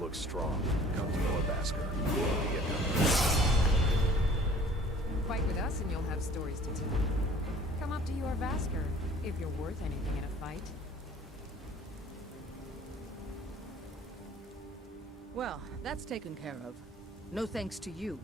Look strong. Come to Vasker. Fight with us and you'll have stories to tell. Come up to your Vasker, if you're worth anything in a fight. Well, that's taken care of. No thanks to you.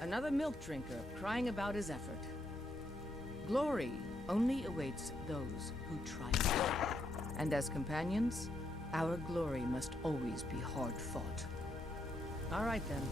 Another milk drinker crying about his effort. Glory only awaits those who try. And as companions, our glory must always be hard fought. All right then.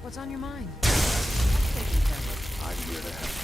What's on your mind? I'm here to help.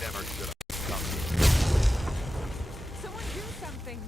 Never should have come here. Someone do something!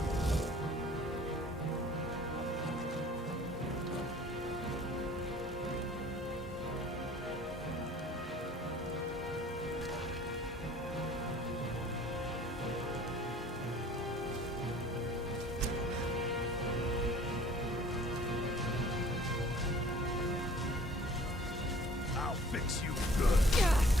I'll fix you good.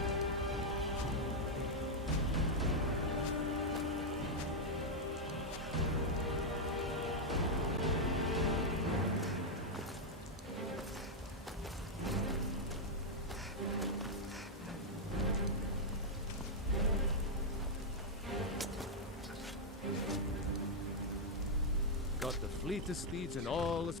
Got the fleetest steeds in all the...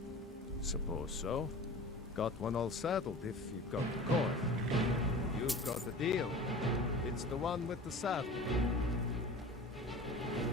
Suppose so. Got one all saddled if you've got the coin. You've got the deal. It's the one with the saddle.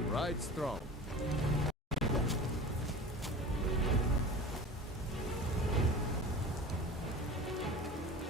Ride strong.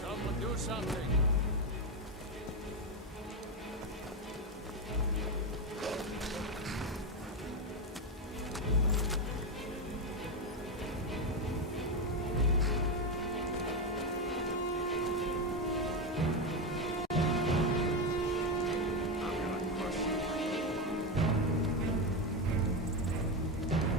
Someone do something.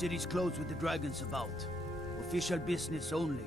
City's closed with the dragons about. Official business only.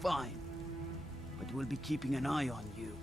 Fine. But we'll be keeping an eye on you.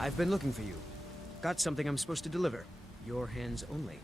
I've been looking for you. Got something I'm supposed to deliver. Your hands only.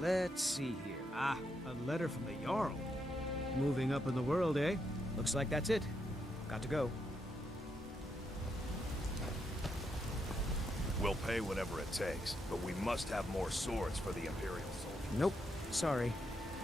Let's see here. Ah, a letter from the Jarl. Moving up in the world, eh? Looks like that's it. Got to go. We'll pay whatever it takes, but we must have more swords for the Imperial soldiers. Nope. Sorry.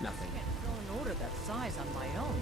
Nothing. I can't throw an order that size on my own.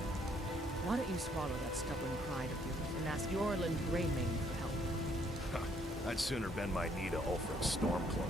Why don't you swallow that stubborn pride of yours and ask Yorland Greymane for help? I'd sooner bend my knee to Ulfric's Stormcloak.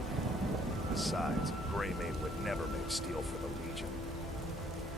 Besides, Greymane would never make steel for the Legion.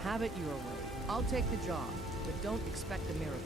Have it your way. I'll take the job, but don't expect a miracle.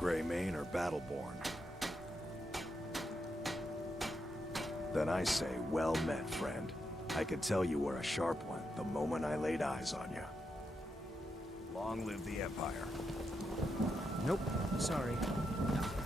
Greymane or Battleborn? Then I say, well met, friend. I could tell you were a sharp one the moment I laid eyes on you. Long live the Empire. Nope. Sorry. Nothing.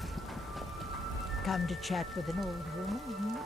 Come to chat with an old woman,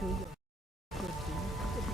Do you? Good deed.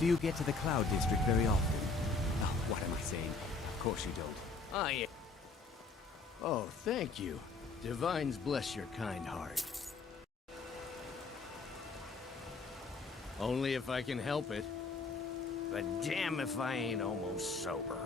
Do you get to the Cloud District very often? Oh, what am I saying? Of course you don't. Oh, thank you. Divines bless your kind heart. Only if I can help it. But damn if I ain't almost sober.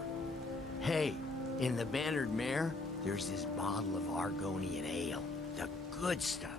Hey, in the Bannered Mare, there's this bottle of Argonian ale. The good stuff.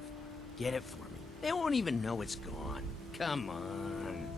Get it for me. They won't even know it's gone. Come on.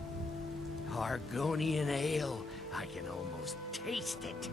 Argonian ale. I can almost taste it.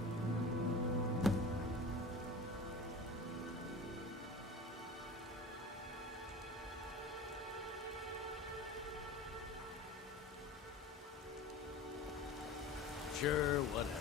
Sure, whatever.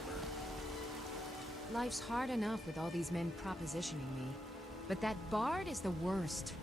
Life's hard enough with all these men propositioning me. But that bard is the worst.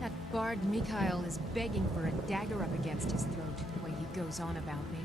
That bard Mikhail is begging for a dagger up against his throat, the way he goes on about me.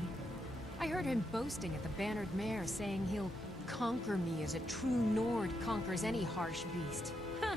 I heard him boasting at the Bannered Mare, saying he'll conquer me as a true Nord conquers any harsh beast. Huh.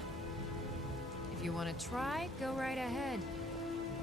If you want to try, go right ahead.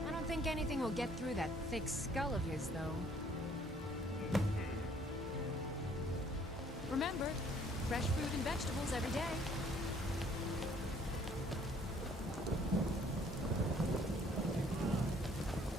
I don't think anything will get through that thick skull of his, though. Remember, fresh fruit and vegetables every day.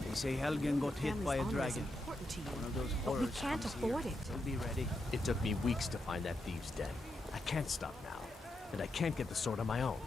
They say Helgen got hit by a dragon. One of those but we horrors can't comes afford here. it. We'll be ready. It took me weeks to find that thieves' den. I can't stop now. And I can't get the sword on my own.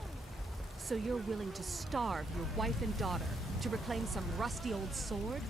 So you're willing to starve your wife and daughter to reclaim some rusty old sword?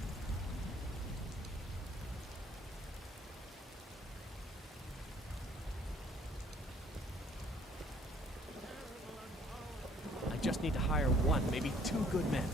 I just need to hire one, maybe two good men.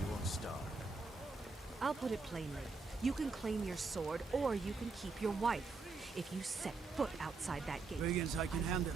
You won't starve. I'll put it plainly. You can claim your sword, or you can keep your wife. If you set foot outside that gate. Brigands I can handle.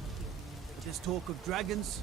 But this talk of dragons,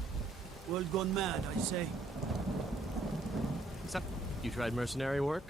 world gone mad, I say. So, you tried mercenary work?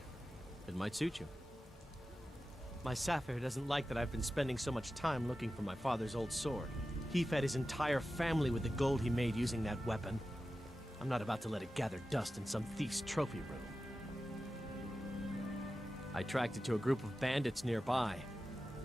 It might suit you. My Sapphire doesn't like that I've been spending so much time looking for my father's old sword. He fed his entire family with the gold he made using that weapon. I'm not about to let it gather dust in some thief's trophy room. I tracked it to a group of bandits nearby.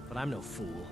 But I'm no fool.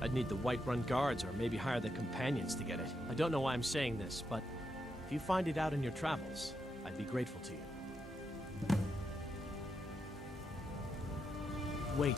I'd need the Whiterun guards or maybe hire the companions to get it. I don't know why I'm saying this, but if you find it out in your travels, I'd be grateful to you. Wait,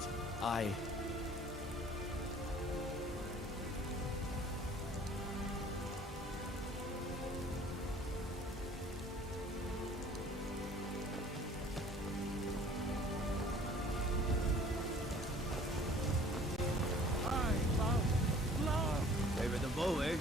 Favor the bow, eh?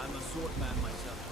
I'm a sword man myself.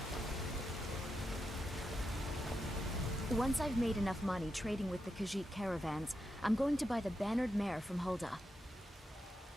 Once I've made enough money trading with the Khajiit caravans, I'm going to buy the bannered mare from Hulda.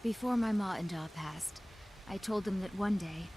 Before my ma and Da passed, I told them that one day,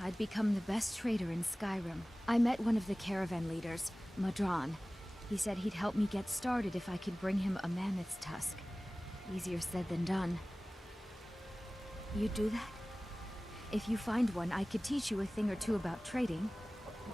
I'd become the best trader in Skyrim. I met one of the caravan leaders, Madran. He said he'd help me get started if I could bring him a mammoth's tusk. Easier said than done. You'd do that? If you find one, I could teach you a thing or two about trading.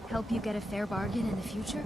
Help you get a fair bargain in the future?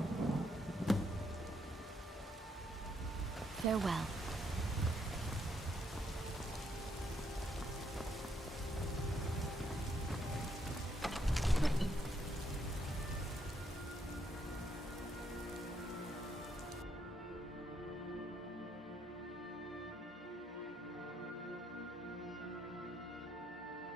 Farewell.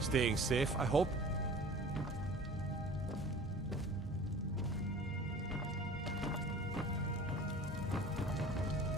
Staying safe, I hope?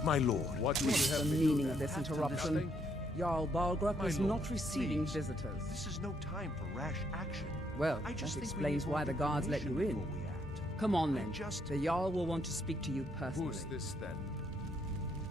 My lord, What do What's you have the to meaning do of this then? interruption? Jarl Balgruuf My is lord, not receiving please. visitors. This is no time for rash action. Well, I just that think we explains need why more the guards let you information in. before we act. Come on I then. just- The Jarl will want to speak to you personally. Who's this then?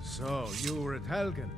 So, you were at Helgen.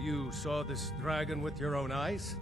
You saw this dragon with your own eyes?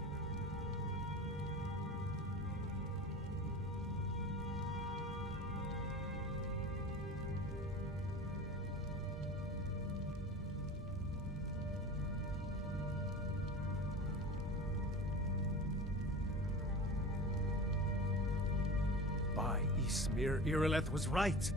By Ysmir, Irileth was right.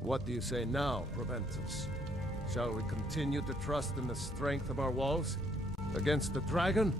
What do you say now, Proventus? Shall we continue to trust in the strength of our walls? Against the dragon?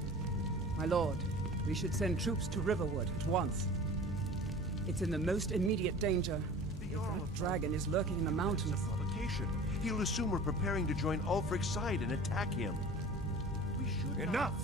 My lord, we should send troops to Riverwood at once. It's in the most immediate danger. If that dragon is lurking in the mountains. It's a provocation. He'll assume we're preparing to join Ulfric's side and attack him. We should Enough!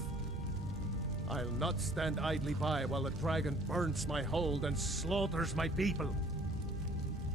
I'll not stand idly by while the dragon burns my hold and slaughters my people.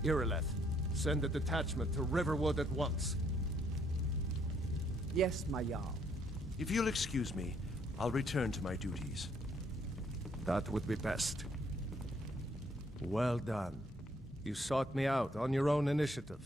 Irileth, send a detachment to Riverwood at once. Yes, my Jarl. If you'll excuse me, I'll return to my duties. That would be best. Well done. You sought me out on your own initiative.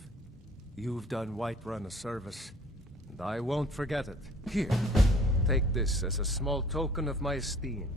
You've done Whiterun a service, and I won't forget it. Here, take this as a small token of my esteem.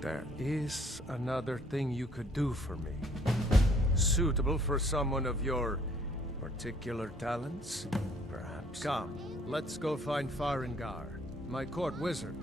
There is another thing you could do for me. Suitable for someone of your particular talents, perhaps. Come, let's go find Farengar, my court wizard.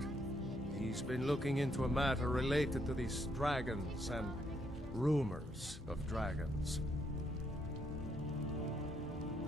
He's been looking into a matter related to these dragons and rumors of dragons.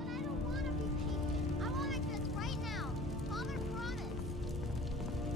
I don't want to be patient. I want access right now. Father promised.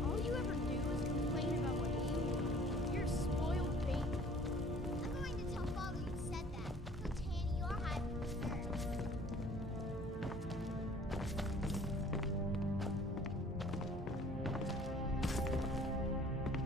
All you ever do is complain about what you want. You're a spoiled baby.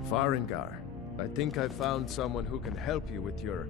Farengar, I think I found someone who can help you with your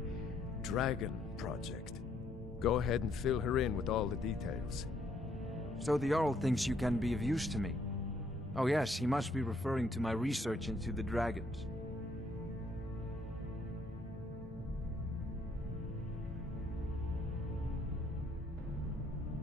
dragon project. Go ahead and fill her in with all the details. So the Jarl thinks you can be of use to me. Oh yes, he must be referring to my research into the dragons.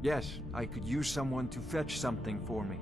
Yes, I could use someone to fetch something for me.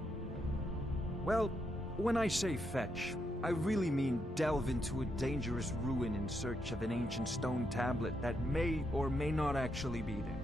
Well, when I say fetch, I really mean delve into a dangerous ruin in search of an ancient stone tablet that may or may not actually be there.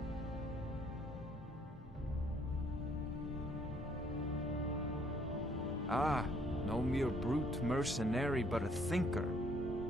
Ah, no mere brute mercenary, but a thinker.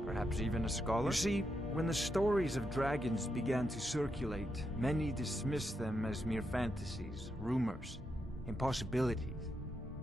Perhaps even a scholar? You see, when the stories of dragons began to circulate, many dismissed them as mere fantasies, rumors, impossibilities.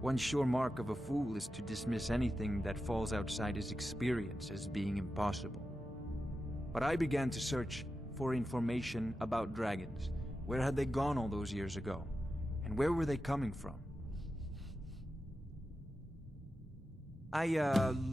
One sure mark of a fool is to dismiss anything that falls outside his experience as being impossible. But I began to search for information about dragons. Where had they gone all those years ago? And where were they coming from? I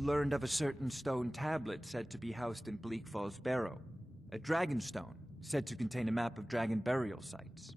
learned of a certain stone tablet said to be housed in Bleak Falls Barrow. A dragon stone, said to contain a map of dragon burial sites.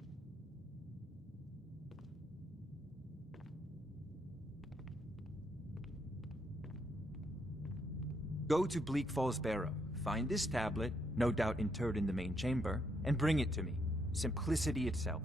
Go to Bleak Falls Barrow, find this tablet, no doubt interred in the main chamber, and bring it to me. Simplicity itself.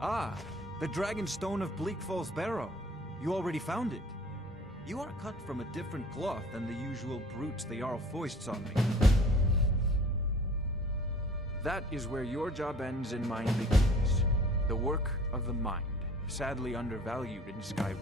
Ah, the Dragon Stone of Bleak Falls Barrow. You already found it. You are cut from a different cloth than the usual brutes the Jarl foists on me. That is where your job ends and mine begins. The work of the mind, sadly undervalued in Skyrim.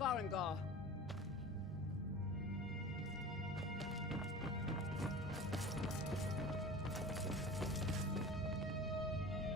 Farengar.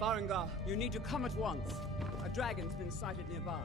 Farengar, you need to come at once. A dragon's been sighted nearby.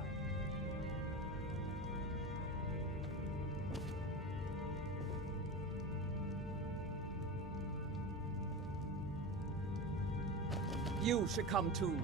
You should come too.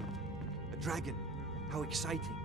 A dragon? How exciting.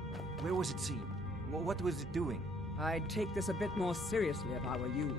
Where was it seen? What was it doing? I'd take this a bit more seriously if I were you.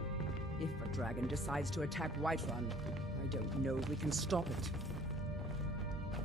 If a dragon decides to attack Whiterun, I don't know if we can stop it.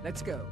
Let's go.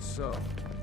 So,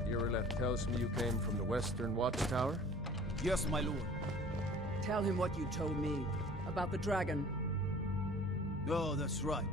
Irileth tells me you came from the Western Watchtower? Yes, my lord. Tell him what you told me about the dragon. Oh, that's right.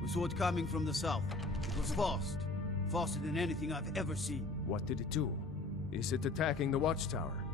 We saw it coming from the south. It was fast. Faster than anything I've ever seen. What did it do? Is it attacking the Watchtower?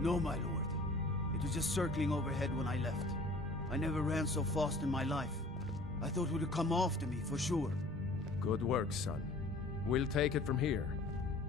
No, my lord. It was just circling overhead when I left. I never ran so fast in my life. I thought it would come after me, for sure. Good work, son. We'll take it from here.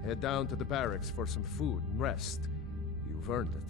Head down to the barracks for some food and rest. You've earned it.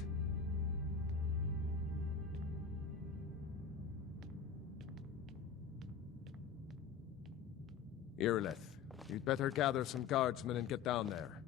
Irileth, you'd better gather some guardsmen and get down there.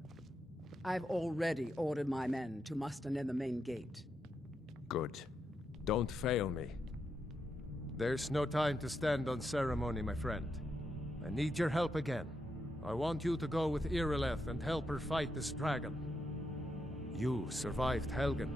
I've already ordered my men to muster near the main gate. Good. Don't fail me. There's no time to stand on ceremony, my friend. I need your help again. I want you to go with Irileth and help her fight this dragon. You survived Helgen,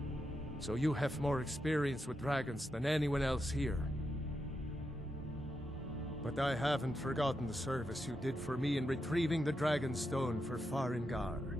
so you have more experience with dragons than anyone else here. But I haven't forgotten the service you did for me in retrieving the Dragon Stone for Farengar.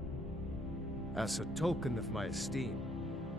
As a token of my esteem,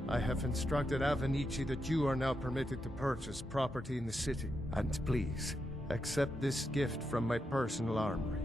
I have instructed Avenici that you are now permitted to purchase property in the city. And please, accept this gift from my personal armory.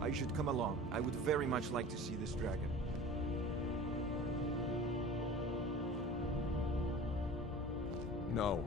I should come along. I would very much like to see this dragon. No,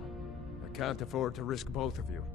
I can't afford to risk both of you.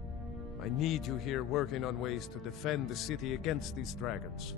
I need you here working on ways to defend the city against these dragons.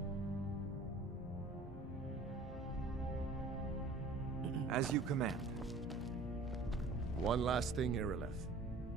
As you command. One last thing, Irileth.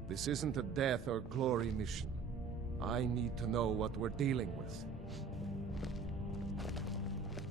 This isn't a death or glory mission. I need to know what we're dealing with.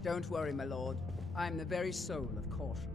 Don't worry, my lord. I'm the very soul of caution.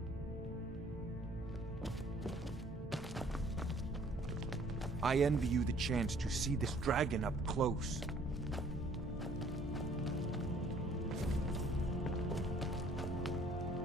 I envy you the chance to see this dragon up close.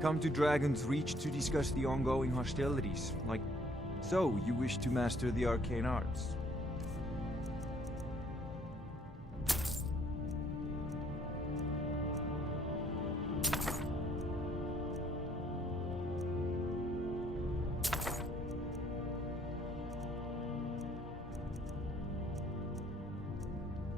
Come to Dragon's Reach to discuss the ongoing hostilities. Like, so you wish to master the arcane arts.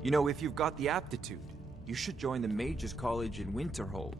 You know, if you've got the aptitude, you should join the Mages College in Winterhold.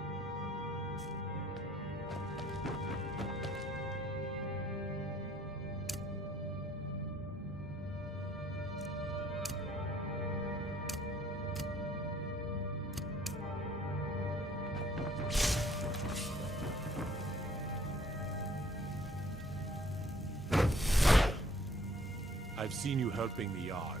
I've seen you helping the Yard.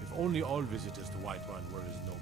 If only all visitors to Whiterun were as noble.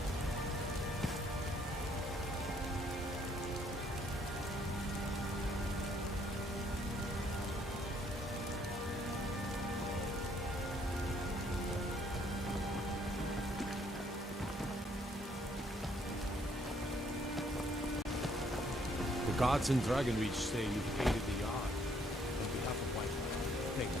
The gods in Dragonreach say you've aided the Yard on behalf of Whiterun. Thank you.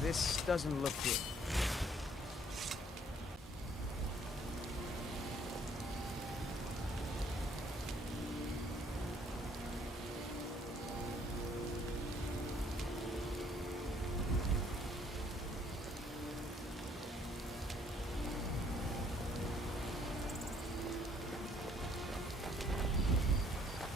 This doesn't look good.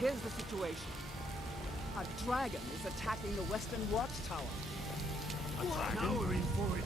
Here's the situation. A dragon is attacking the western watchtower. A dragon? Now we're in for it.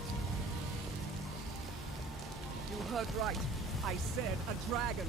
You heard right. I said a dragon.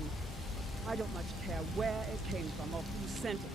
I don't much care where it came from or who sent it.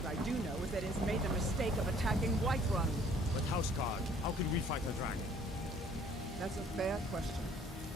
What I do know is that it's made the mistake of attacking Whiterun. But Houseguard, how can we fight a dragon? That's a fair question.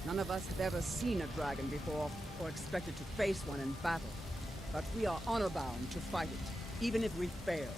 None of us have ever seen a dragon before, or expected to face one in battle. But we are honor-bound to fight it, even if we fail.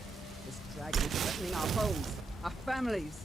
This dragon is threatening our homes, our families.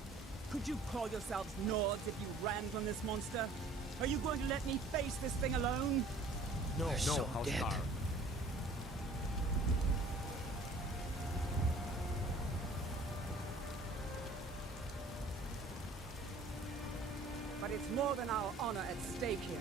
Could you call yourselves Nords if you ran from this monster? Are you going to let me face this thing alone? No, Houseguard. But it's more than our honor at stake here.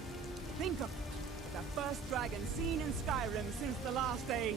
Think of it. The first dragon seen in Skyrim since the last age.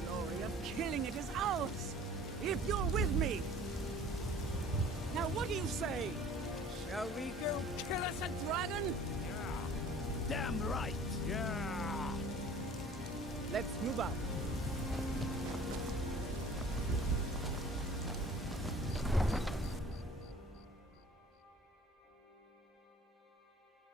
The glory of killing it is ours, if you're with me. Now what do you say? Shall we go kill us a dragon? Yeah. Damn right. Yeah. Let's move out.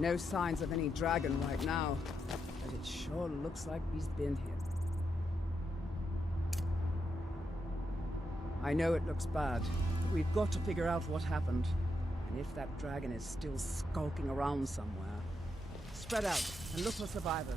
No signs of any dragon right now, but it sure looks like he's been here. I know it looks bad, but we've got to figure out what happened. And if that dragon is still skulking around somewhere, spread out and look for survivors.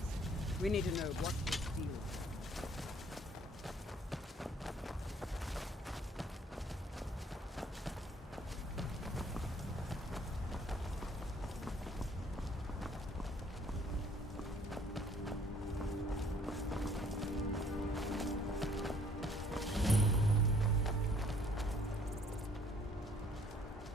We need to know what this deal is.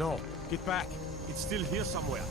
No, get back. It's still here somewhere.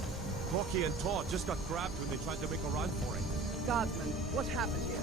Rocky and Todd just got grabbed when they tried to make a run for it. Guardsman, what happened here?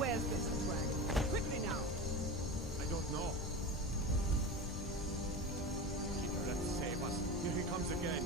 Where's this dragon? Quickly now! I don't know. Let's save us. Here he comes again.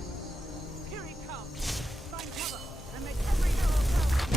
Here he comes! Find cover and make every arrow count!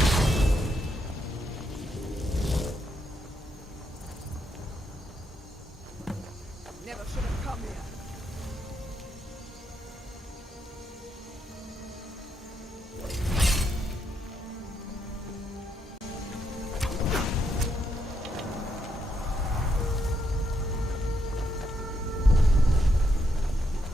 Never should have come here.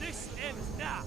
This ends now!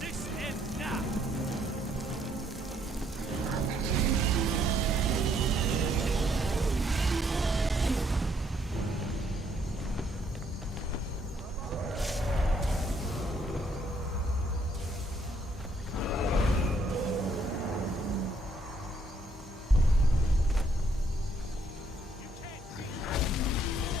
This ends now!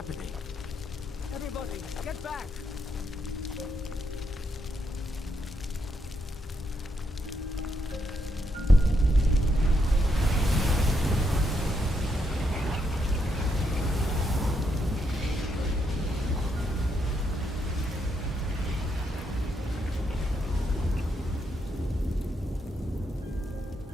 happening? Everybody, get back!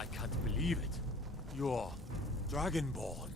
I can't believe it. You're Dragonborn.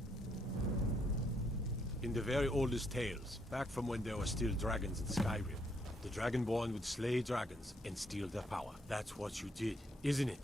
In the very oldest tales, back from when there were still dragons in Skyrim, the Dragonborn would slay dragons and steal their power. That's what you did, isn't it?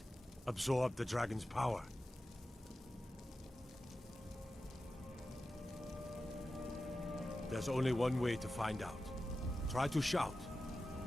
Absorb the dragon's power. There's only one way to find out. Try to shout.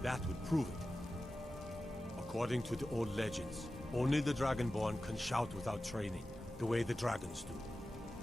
That would prove it. According to the old legends, only the Dragonborn can shout without training, the way the dragons do.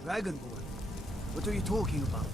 Dragonborn? What are you talking about?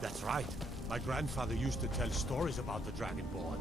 That's right. My grandfather used to tell stories about the Dragonborn.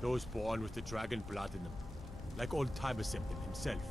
Those born with the dragon blood in them. Like old Tiber Septim himself.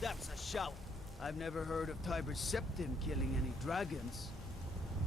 That's a shout. I've never heard of Tiber Septim killing any dragons.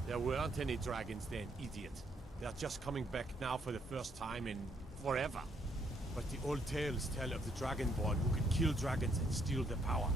There weren't any dragons then, idiot. They're just coming back now for the first time in forever. But the old tales tell of the Dragonborn who can kill dragons and steal their power.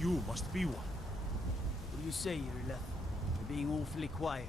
You must be one. What do you say, Irleth? You're being awfully quiet.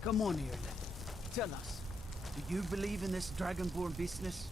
Come on, Irleth. Tell us. Do you believe in this Dragonborn business?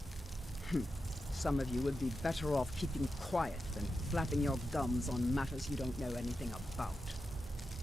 Some of you would be better off keeping quiet than flapping your gums on matters you don't know anything about.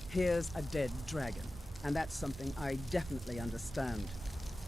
Here's a dead dragon, and that's something I definitely understand.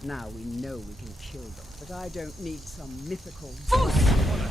Now we know we can kill them, but I don't need some mythical dragon.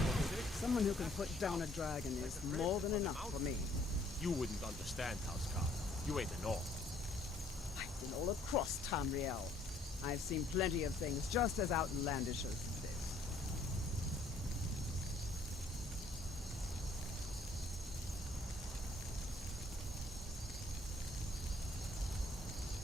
Someone who can put down a dragon is more than enough for me. You wouldn't understand, Housecarl. You ain't a North. I've been all across Tamriel. I've seen plenty of things just as outlandish as this.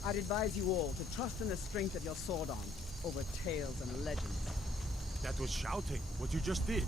I'd advise you all to trust in the strength of your sword arm over tales and legends. That was shouting, what you just did.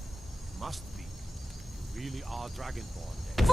Must be. You really are Dragonborn then.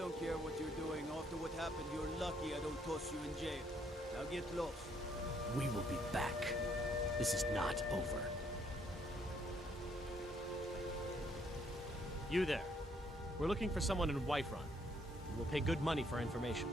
don't care what you're doing. After what happened, you're lucky I don't toss you in jail. Now get lost. We will be back. This is not over. You there. We're looking for someone in Whiterun. We will pay good money for information.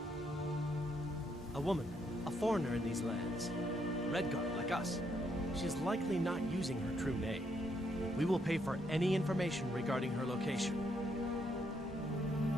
A woman, a foreigner in these lands. Redguard, like us. She is likely not using her true name. We will pay for any information regarding her location.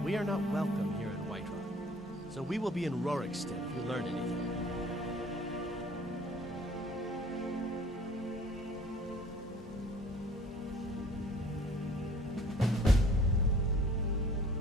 We are not welcome here in Whiterun, so we will be in Rorikstead if you learn anything.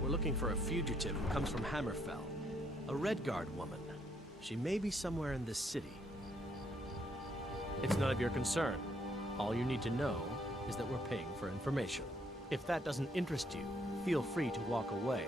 We're looking for a fugitive who comes from Hammerfell. A Redguard woman. She may be somewhere in this city. It's none of your concern. All you need to know is that we're paying for information. If that doesn't interest you, feel free to walk away.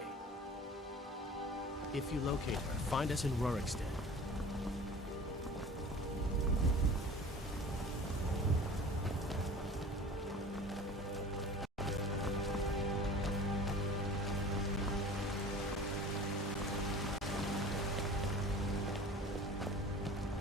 If you locate her, find us in Rorikstead.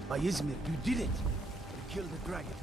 By Izmir, you did it! You killed the dragon.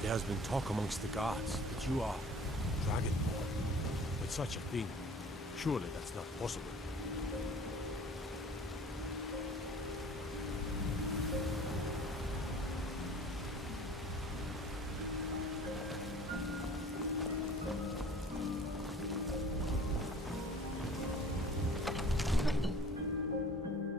There has been talk amongst the gods that you are Dragonborn. But such a thing, surely that's not possible.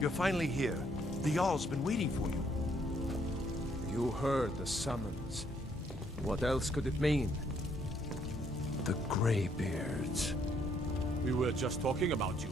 You're finally here. The Jarl's been waiting for you. You heard the summons. What else could it mean? The Greybeards. We were just talking about you.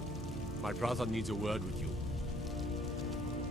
My brother needs a word with you.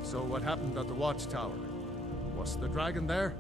So what happened at the Watchtower? Was the dragon there?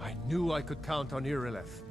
I knew I could count on Irileth,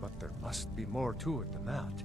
but there must be more to it than that.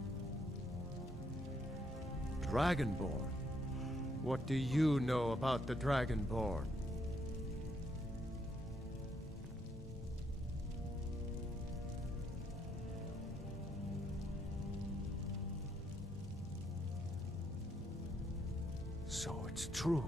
Dragonborn? What do you know about the Dragonborn? So it's true.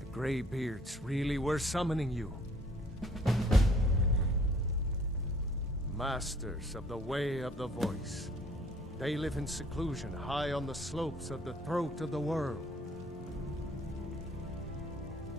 The Greybeards really were summoning you. Masters of the Way of the Voice. They live in seclusion, high on the slopes of the throat of the world.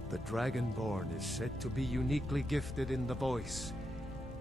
The Dragonborn is said to be uniquely gifted in the voice.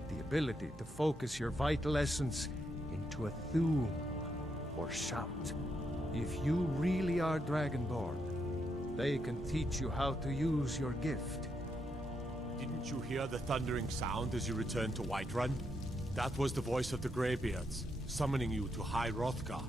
The ability to focus your vital essence into a thum, or shout. If you really are Dragonborn, they can teach you how to use your gift. Didn't you hear the thundering sound as you returned to Whiterun? That was the voice of the Greybeards, summoning you to High Hrothgar.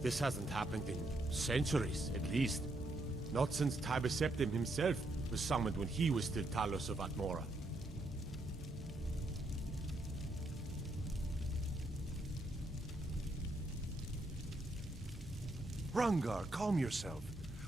This hasn't happened in centuries, at least. Not since Tiber Septim himself was summoned when he was still Talos of Atmora. Hrongar, calm yourself.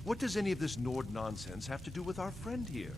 What does any of this Nord nonsense have to do with our friend here?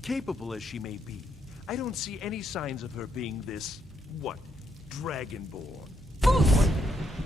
Capable as she may be, I don't see any signs of her being this, what, Dragonborn. What?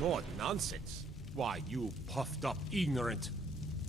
Nord nonsense? Why, you puffed up ignorant.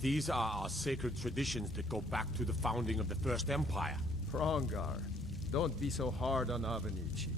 These are our sacred traditions that go back to the founding of the First Empire. Hrongar, don't be so hard on Avenici.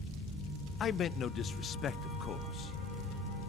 I meant no disrespect, of course.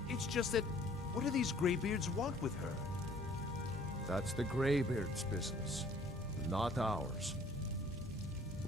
It's just that, what do these Greybeards want with her? That's the Greybeard's business, not ours.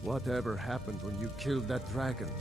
Whatever happened when you killed that dragon,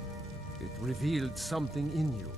it revealed something in you,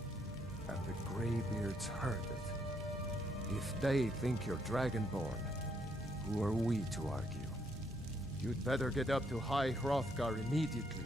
and the Greybeards heard it. If they think you're Dragonborn, who are we to argue? You'd better get up to High Hrothgar immediately.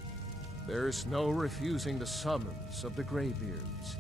There's no refusing the summons of the Greybeards.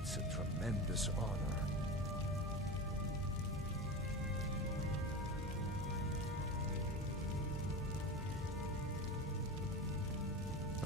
It's a tremendous honor.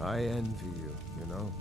I envy you, you know.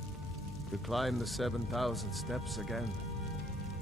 To climb the 7,000 steps again.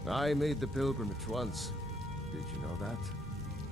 I made the pilgrimage once. Did you know that?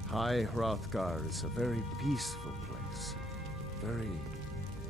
High Hrothgar is a very peaceful place. Very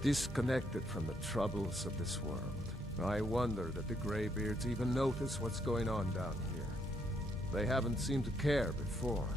disconnected from the troubles of this world. I wonder that the Greybeards even notice what's going on down here. They haven't seemed to care before.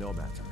No matter.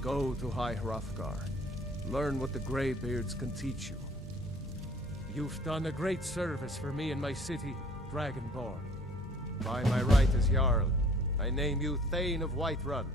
Go to High Hrothgar. Learn what the Greybeards can teach you. You've done a great service for me and my city, Dragonborn. By my right as Jarl, I name you Thane of Whiterun.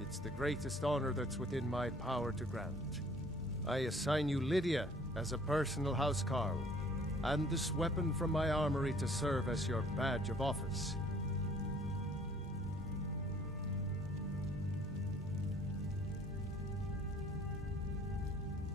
It's the greatest honor that's within my power to grant. I assign you Lydia as a personal housecarl, and this weapon from my armory to serve as your badge of office.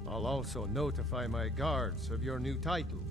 I'll also notify my guards of your new title.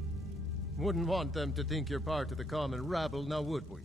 Wouldn't want them to think you're part of the common rabble, now would we?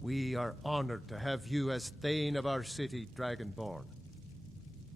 We are honored to have you as Thane of our city, Dragonborn.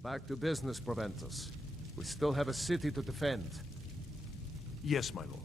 Back to business, Proventus. We still have a city to defend. Yes, my lord.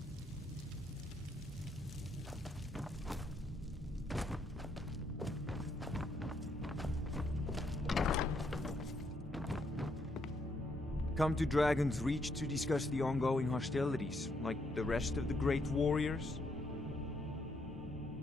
Come to Dragon's Reach to discuss the ongoing hostilities, like the rest of the great warriors?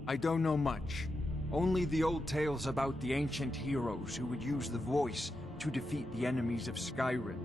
I don't know much. Only the old tales about the ancient heroes who would use the voice to defeat the enemies of Skyrim.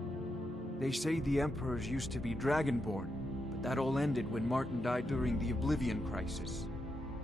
They say the emperors used to be Dragonborn, but that all ended when Martin died during the Oblivion Crisis.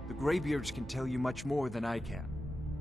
The Greybeards can tell you much more than I can.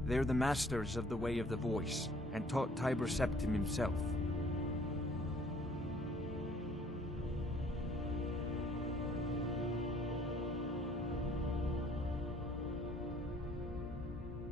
They're the masters of the Way of the Voice, and taught Tiber Septim himself.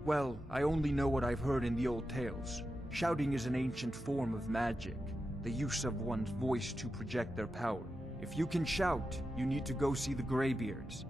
Well, I only know what I've heard in the old tales. Shouting is an ancient form of magic, the use of one's voice to project their power. If you can shout, you need to go see the Greybeards.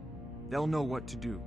They'll know what to do.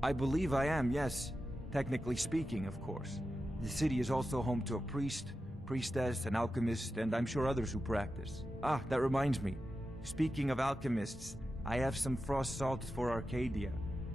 I believe I am, yes. Technically speaking, of course. The city is also home to a priest, priestess, an alchemist, and I'm sure others who practice. Ah, that reminds me. Speaking of alchemists, I have some frost salts for Arcadia.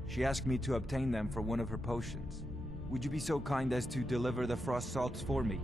She asked me to obtain them for one of her potions. Would you be so kind as to deliver the frost salts for me?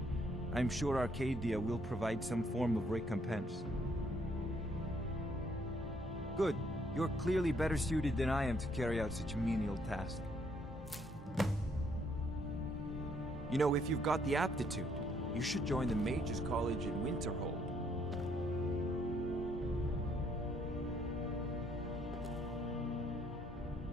I'm sure Arcadia will provide some form of recompense. Good. You're clearly better suited than I am to carry out such a menial task. You know, if you've got the aptitude, you should join the Mages College in Winterhold.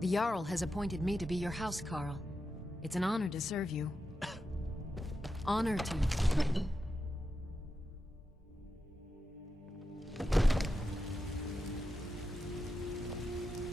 The Jarl has appointed me to be your housecarl. It's an honor to serve you. Honor to you.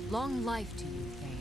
Long life to you, Thane.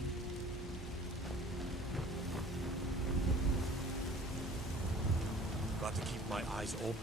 Got to keep my eyes open.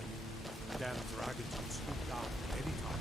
Damn dragons can swoop down at any time.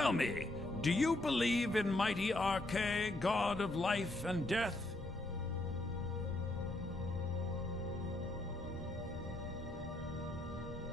Tell me, do you believe in mighty Arche, god of life and death?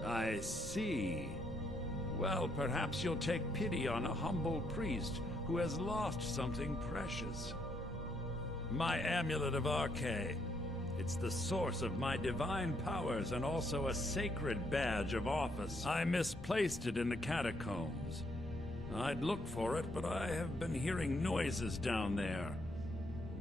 I see. Well, perhaps you'll take pity on a humble priest who has lost something precious. My amulet of Arche. It's the source of my divine powers and also a sacred badge of office. I misplaced it in the catacombs. I'd look for it, but I have been hearing noises down there.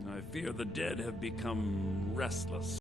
I fear the dead have become restless.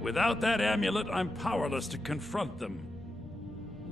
Without that amulet, I'm powerless to confront them.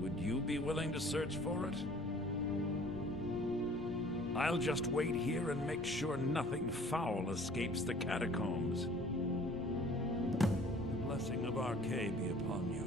Would you be willing to search for it? I'll just wait here and make sure nothing foul escapes the catacombs. The blessing of Arche be upon you.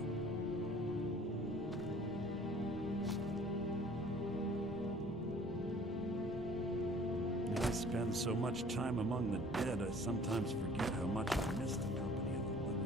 I spend so much time among the dead, I sometimes forget how much I miss the company of the living.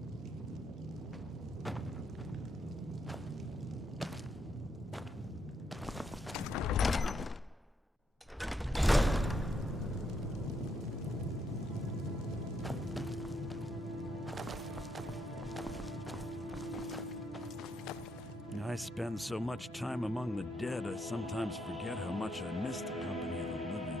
I spend so much time among the dead, I sometimes forget how much I miss the company of the living.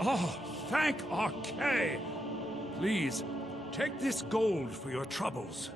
Oh, thank Arche! Please, take this gold for your troubles.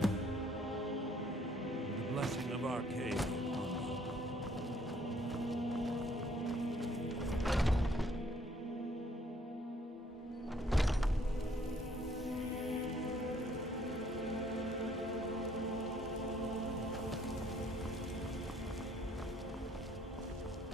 The blessing of Arche be upon you.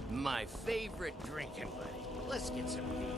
My favorite drinking buddy. Let's get some beer.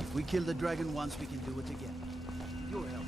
If we kill the dragon once, we can do it again. Your help.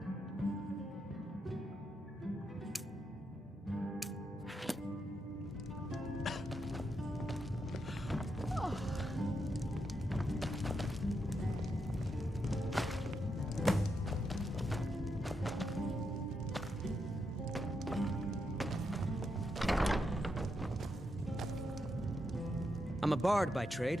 I'm a bard by trade.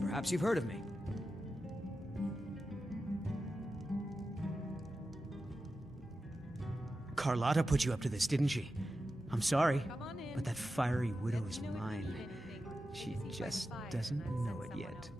Perhaps you've heard of me. Carlotta put you up to this, didn't she? I'm sorry, but that fiery widow is mine. She just doesn't know it yet.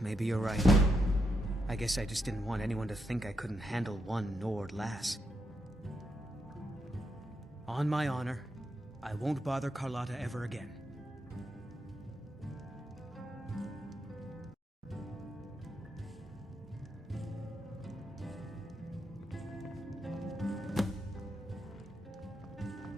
Maybe you're right. I guess I just didn't want anyone to think I couldn't handle one Nord lass. On my honor, I won't bother Carlotta ever again.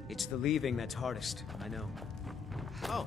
It's the leaving that's hardest, I know. Oh.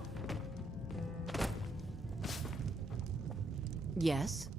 Yes?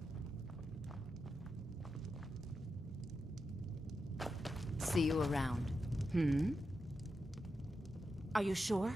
See you around. Hmm? Are you sure?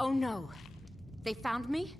Oh no. They found me?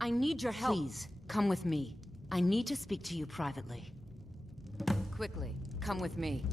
I need your help. Please, come with me. I need to speak to you privately. Quickly, come with me.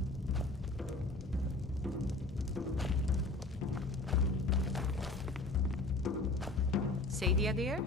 Sadia, dear?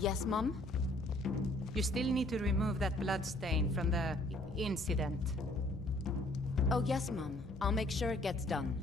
Yes, Mum? You still need to remove that blood stain from the incident. Oh yes, Mum. I'll make sure it gets done.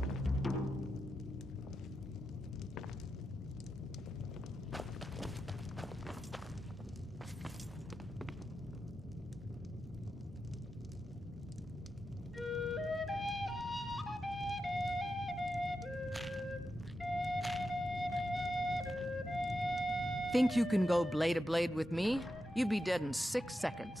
Think you can go blade to blade with me? You'd be dead in 6 seconds.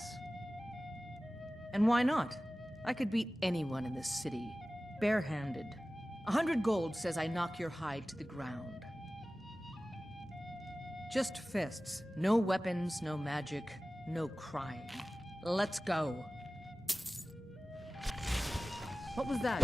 And why not? I could beat anyone in this city, barehanded. 100 gold says I knock your hide to the ground. Just fists. No weapons, no magic, no crime. Let's go. What was that?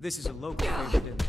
This is a local favorite, isn't it?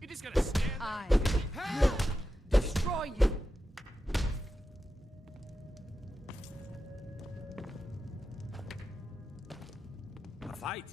You're just gonna stand there. I will destroy you. A fight?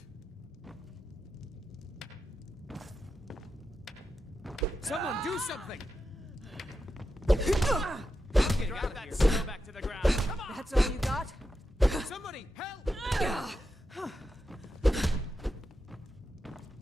Someone do something! Drive that snow back to the ground. Come on! That's all you got? Somebody, help!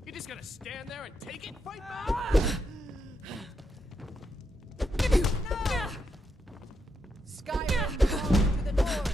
You're just gonna stand there and take it? Fight back! Skyrim belongs to the Nords.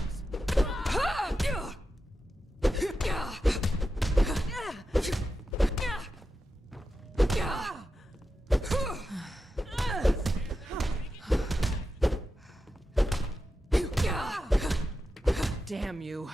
Damn you.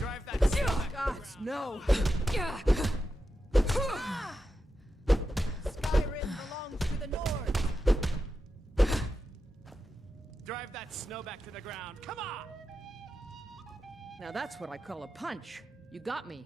Drive that snow back. Gods, no. Skyrim belongs to the North. Drive that snow back to the ground. Come on! Now that's what I call a punch. You got me.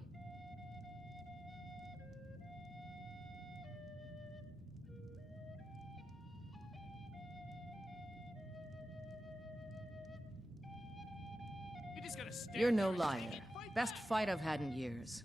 You're no liar. Best fight I've had in years.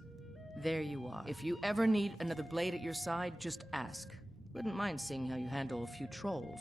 There you are. If you ever need another blade at your side, just ask. Wouldn't mind seeing how you handle a few trolls.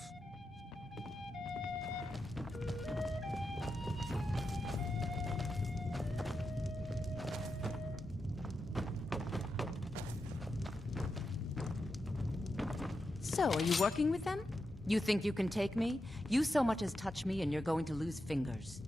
So, are you working with them? You think you can take me? You so much as touch me and you're going to lose fingers.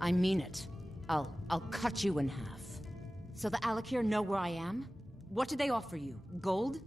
I mean it. I'll cut you in half. So the Alakir know where I am? What did they offer you? Gold?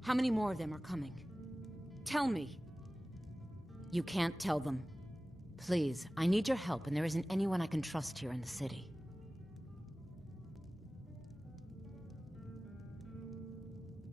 How many more of them are coming? Tell me. You can't tell them. Please, I need your help, and there isn't anyone I can trust here in the city.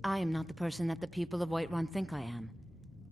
I am not the person that the people of Whiterun think I am.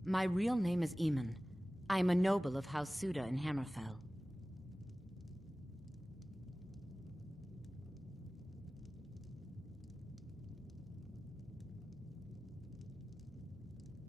My real name is Eamon. I am a noble of House Suda in Hammerfell.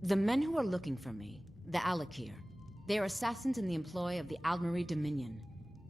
The men who are looking for me, the Alakir, they are assassins in the employ of the Aldmeri Dominion.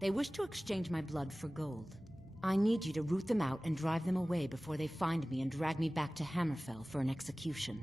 They wish to exchange my blood for gold. I need you to root them out and drive them away before they find me and drag me back to Hammerfell for an execution.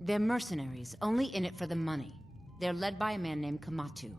They're mercenaries, only in it for the money. They're led by a man named Kamatu.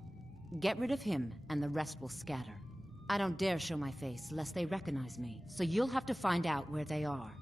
Get rid of him, and the rest will scatter. I don't dare show my face, lest they recognize me, so you'll have to find out where they are.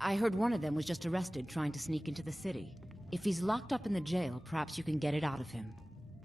I heard one of them was just arrested trying to sneak into the city. If he's locked up in the jail, perhaps you can get it out of him.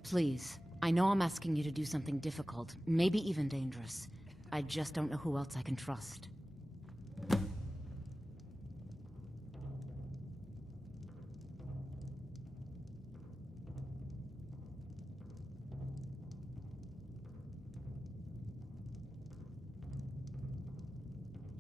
Please, I know I'm asking you to do something difficult, maybe even dangerous. I just don't know who else I can trust.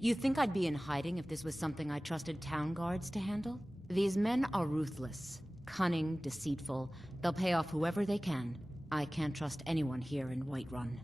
You think I'd be in hiding if this was something I trusted town guards to handle? These men are ruthless, cunning, deceitful. They'll pay off whoever they can. I can't trust anyone here in Whiterun.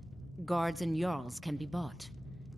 Guards and Jarls can be bought.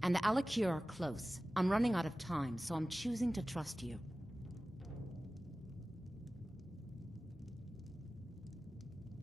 And the Alakir are close. I'm running out of time, so I'm choosing to trust you.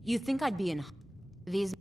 You think I'd be in... These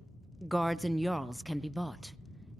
guards and Jarls can be bought.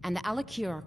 And the Alakir are...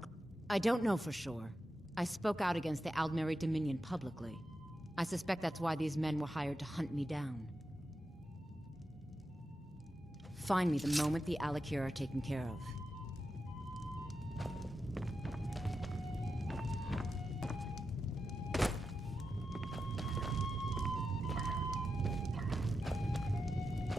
I don't know for sure. I spoke out against the Aldmeri Dominion publicly. I suspect that's why these men were hired to hunt me down. Find me the moment the Alakir are taken care of.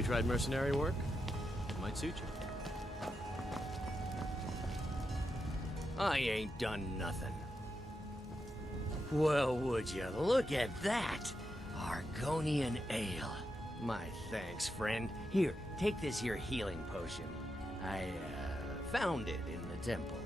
You tried mercenary work? It might suit you. I ain't done nothing. Well, would you look at that? Argonian ale. My thanks, friend. Here, take this here healing potion. I, found it in the temple.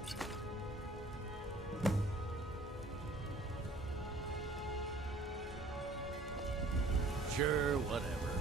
Sure, whatever.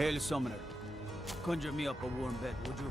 Hail, Summoner. Conjure me up a warm bed, would you?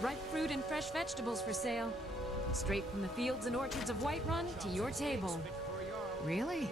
Ripe fruit and fresh vegetables for sale. Straight from the fields and orchards of Whiterun to your table. Really?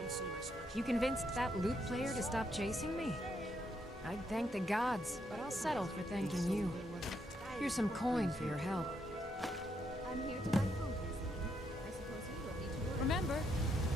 You convinced that lute player to stop chasing me? I'd thank the gods, but I'll settle for thanking you. Here's some coin for your help. I'm here to buy food, I suppose you will need to... Remember,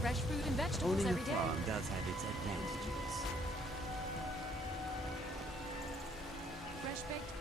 fresh fruit and vegetables Owning a every day. farm does have its advantages. fresh baked?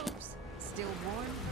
Oops. Still warm?